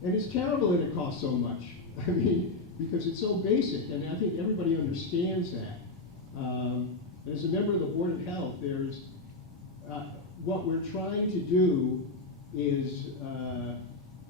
it's terrible that it costs so much. I mean, because it's so basic, and I think everybody understands that. As a member of the Board of Health, there's, what we're trying to do is,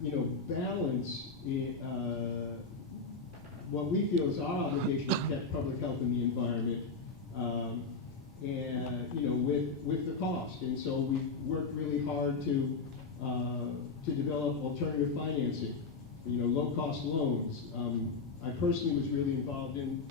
you know, balance what we feel is our obligation to protect public health and the environment, and, you know, with the cost. And so we've worked really hard to develop alternative financing, you know, low-cost loans. I personally was really involved in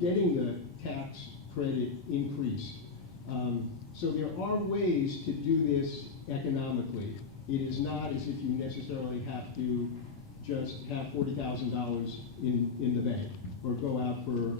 getting the tax credit increased. So there are ways to do this economically. It is not as if you necessarily have to just have $40,000 in the bank or go out for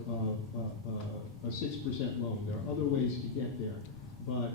a 6% loan. There are other ways to get there. But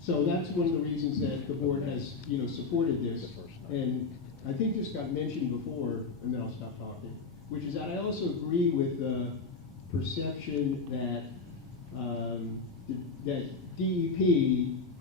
so that's one of the reasons that the board has, you know, supported this. And I think this got mentioned before, and then I'll stop talking, which is that I also agree with the perception that that DEP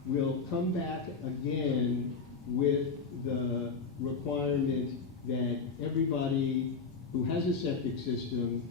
will come back again with the requirement that everybody who has a septic system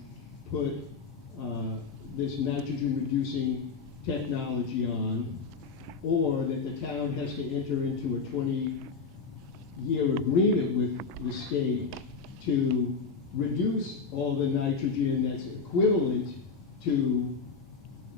put this nitrogen-reducing technology on, or that the town has to enter into a 20-year agreement with the state to reduce all the nitrogen that's equivalent to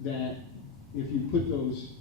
that if you put those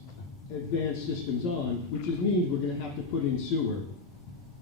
advanced systems on, which means we're going to have to put in sewer,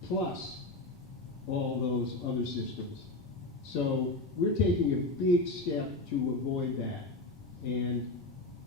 plus all those other systems. So we're taking a big step to avoid that. And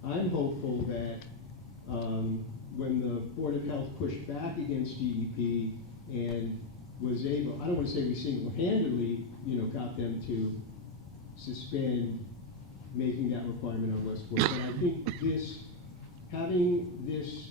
I'm hopeful that when the Board of Health pushed back against DEP and was able, I don't want to say we single-handedly, you know, got them to suspend making that requirement on Westport, but I think this, having this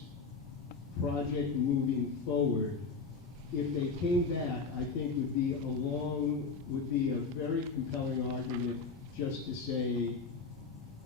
project moving forward, if they came back, I think would be a very compelling argument just to say,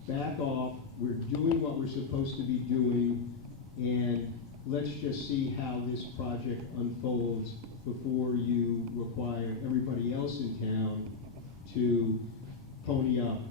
back off, we're doing what we're supposed to be doing, and let's just see how this project unfolds before you require everybody else in town to pony up.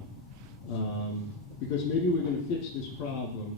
Because maybe we're going to fix this problem,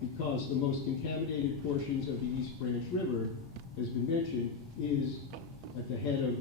because the most contaminated portions of the East Branch River, has been mentioned, is at the head of,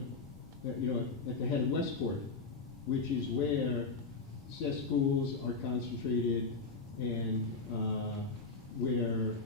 you know, at the head of Westport, which is where cesspools are concentrated and where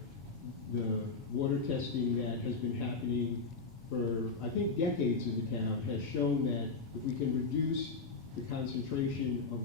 the water testing that has been happening for, I think, decades in the town has shown that if we can reduce the concentration of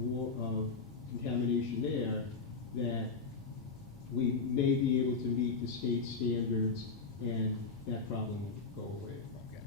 contamination there, that we may be able to meet the state standards and that problem will go away. Okay.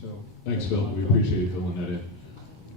So. Thanks, Phil. We appreciate you filling that in.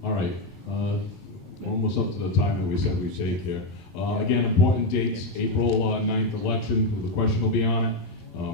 All right. We're almost up to the time that we said we'd save here. Again, important dates, April 9th election, the question will be on it.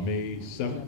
May 7th?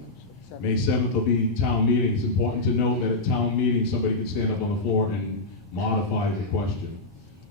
May 7th will be town meeting. It's important to know that at town meeting, somebody can stand up on the floor and modify the question.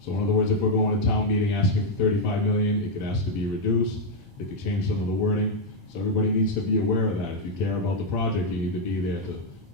So in other words, if we're going to town meeting asking for 35 million, it could ask to be reduced. They could change some of the wording. So everybody needs to be aware of that. If you care about the project, you need to be there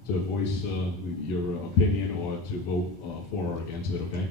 to voice your opinion or to vote for or against it, okay?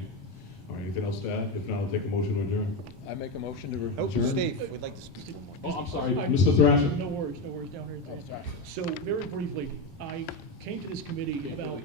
All right, anything else to add? If not, I'll take a motion to adjourn. I make a motion to Oh, adjourn. Steve, we'd like to speak one more. Oh, I'm sorry, Mr. Thrasher. No worries down here. So very briefly, I came to this committee about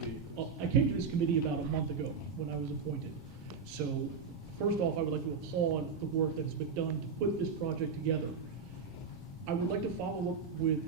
a month ago when I was appointed. So first off, I would like to applaud the work that has been done to put this project together. I would like to follow up with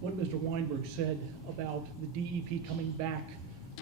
what Mr. Weinberg said about the DEP coming back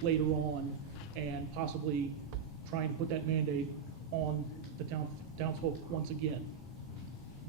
later on and possibly trying to put that mandate on the townsfolk once again.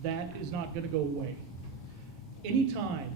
That is not going to go away. Any time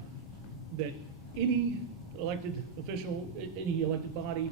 that any elected official, any elected body,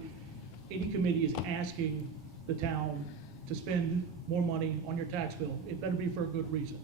any committee is asking the town to spend more money on your tax bill, it better be for a good reason.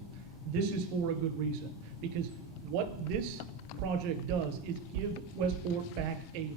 This is for a good reason, because what this project does is give Westport back a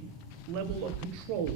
level of control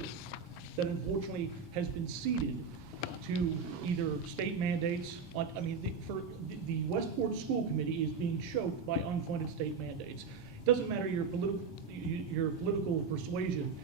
that unfortunately has been ceded to either state mandates. The Westport School Committee is being choked by unfunded state mandates. It doesn't matter your political persuasion.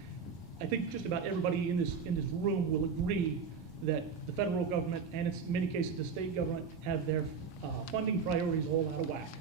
I think just about everybody in this room will agree that the federal government and in many cases the state government have their funding priorities all out of whack.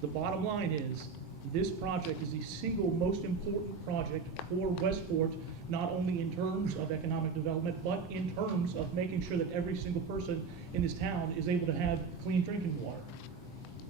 The bottom line is this project is the single most important project for Westport, not only in terms of economic development, but in terms of making sure that every single person in this town is able to have clean drinking water.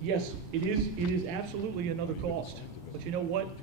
Yes, it is absolutely another cost, but you know what?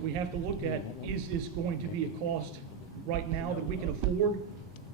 We have to look at, is this going to be a cost right now that we can afford,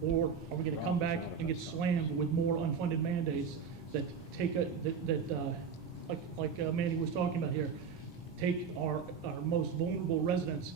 or are we going to come back and get slammed with more unfunded mandates that take like Manny was talking about here, take our most vulnerable residents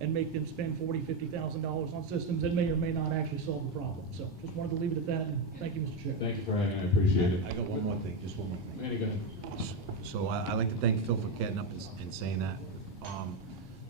and make them spend $40,000, $50,000 on systems that may or may not actually solve the problem. So just wanted to leave it at that, and thank you, Mr. Chair. Thank you for having me, I appreciate it. I got one more thing, just one more thing. Manny, go ahead. So I'd like to thank Phil for getting up and saying that.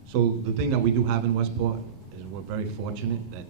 So the thing that we do have in Westport is we're very fortunate that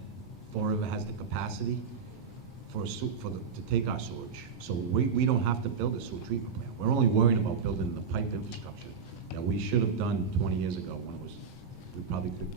Fall River has the capacity to take our sewage. So we don't have to build a sewer treatment plant. We're only worrying about building the pipe infrastructure that we should have done 20 years ago when it was,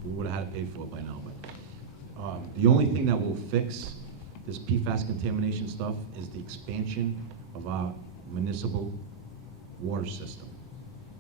we would have had it paid for by now. But the only thing that will fix this PFAS contamination stuff is the expansion of our municipal water system.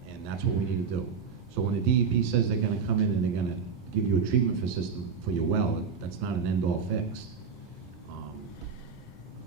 And that's what we need to do. So when the DEP says they're gonna come in and they're gonna give you a treatment system for your well, that's not an end-all fix.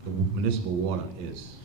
The municipal water is.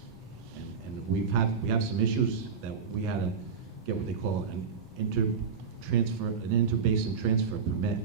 And we have some issues that we had to get what they call an interbasin transfer permit.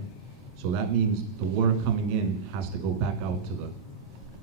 So that means the water coming in has to go back out to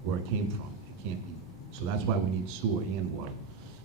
where it came from. It can't be. So that's why we need sewer and water.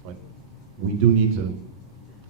But we do need to,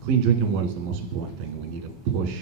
clean drinking water is the most important thing, and we need to push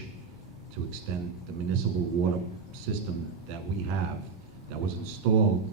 to extend the municipal water system that we have that was installed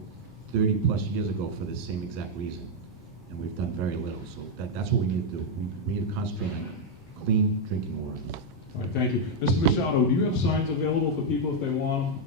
30 plus years ago for the same exact reason. And we've done very little. So that's what we need to do. We need to concentrate on clean drinking water. All right, thank you. Mr. Machado, do you have signs available for people if they want them?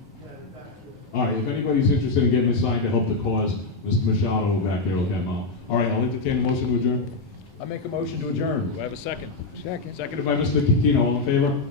All right, if anybody's interested in getting a sign to help the cause, Mr. Machado back there will get them out. All right, I'll entertain a motion to adjourn. I make a motion to adjourn. Do I have a second? Second. Seconded by Mr. Quintino. All in favor?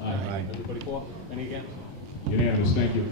Aye. Everybody for? Any against? Unanimous, thank you.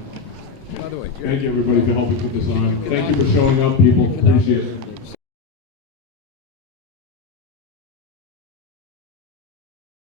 By the way, Thank you, everybody, for helping put this on. Thank you for showing up, people. Appreciate it.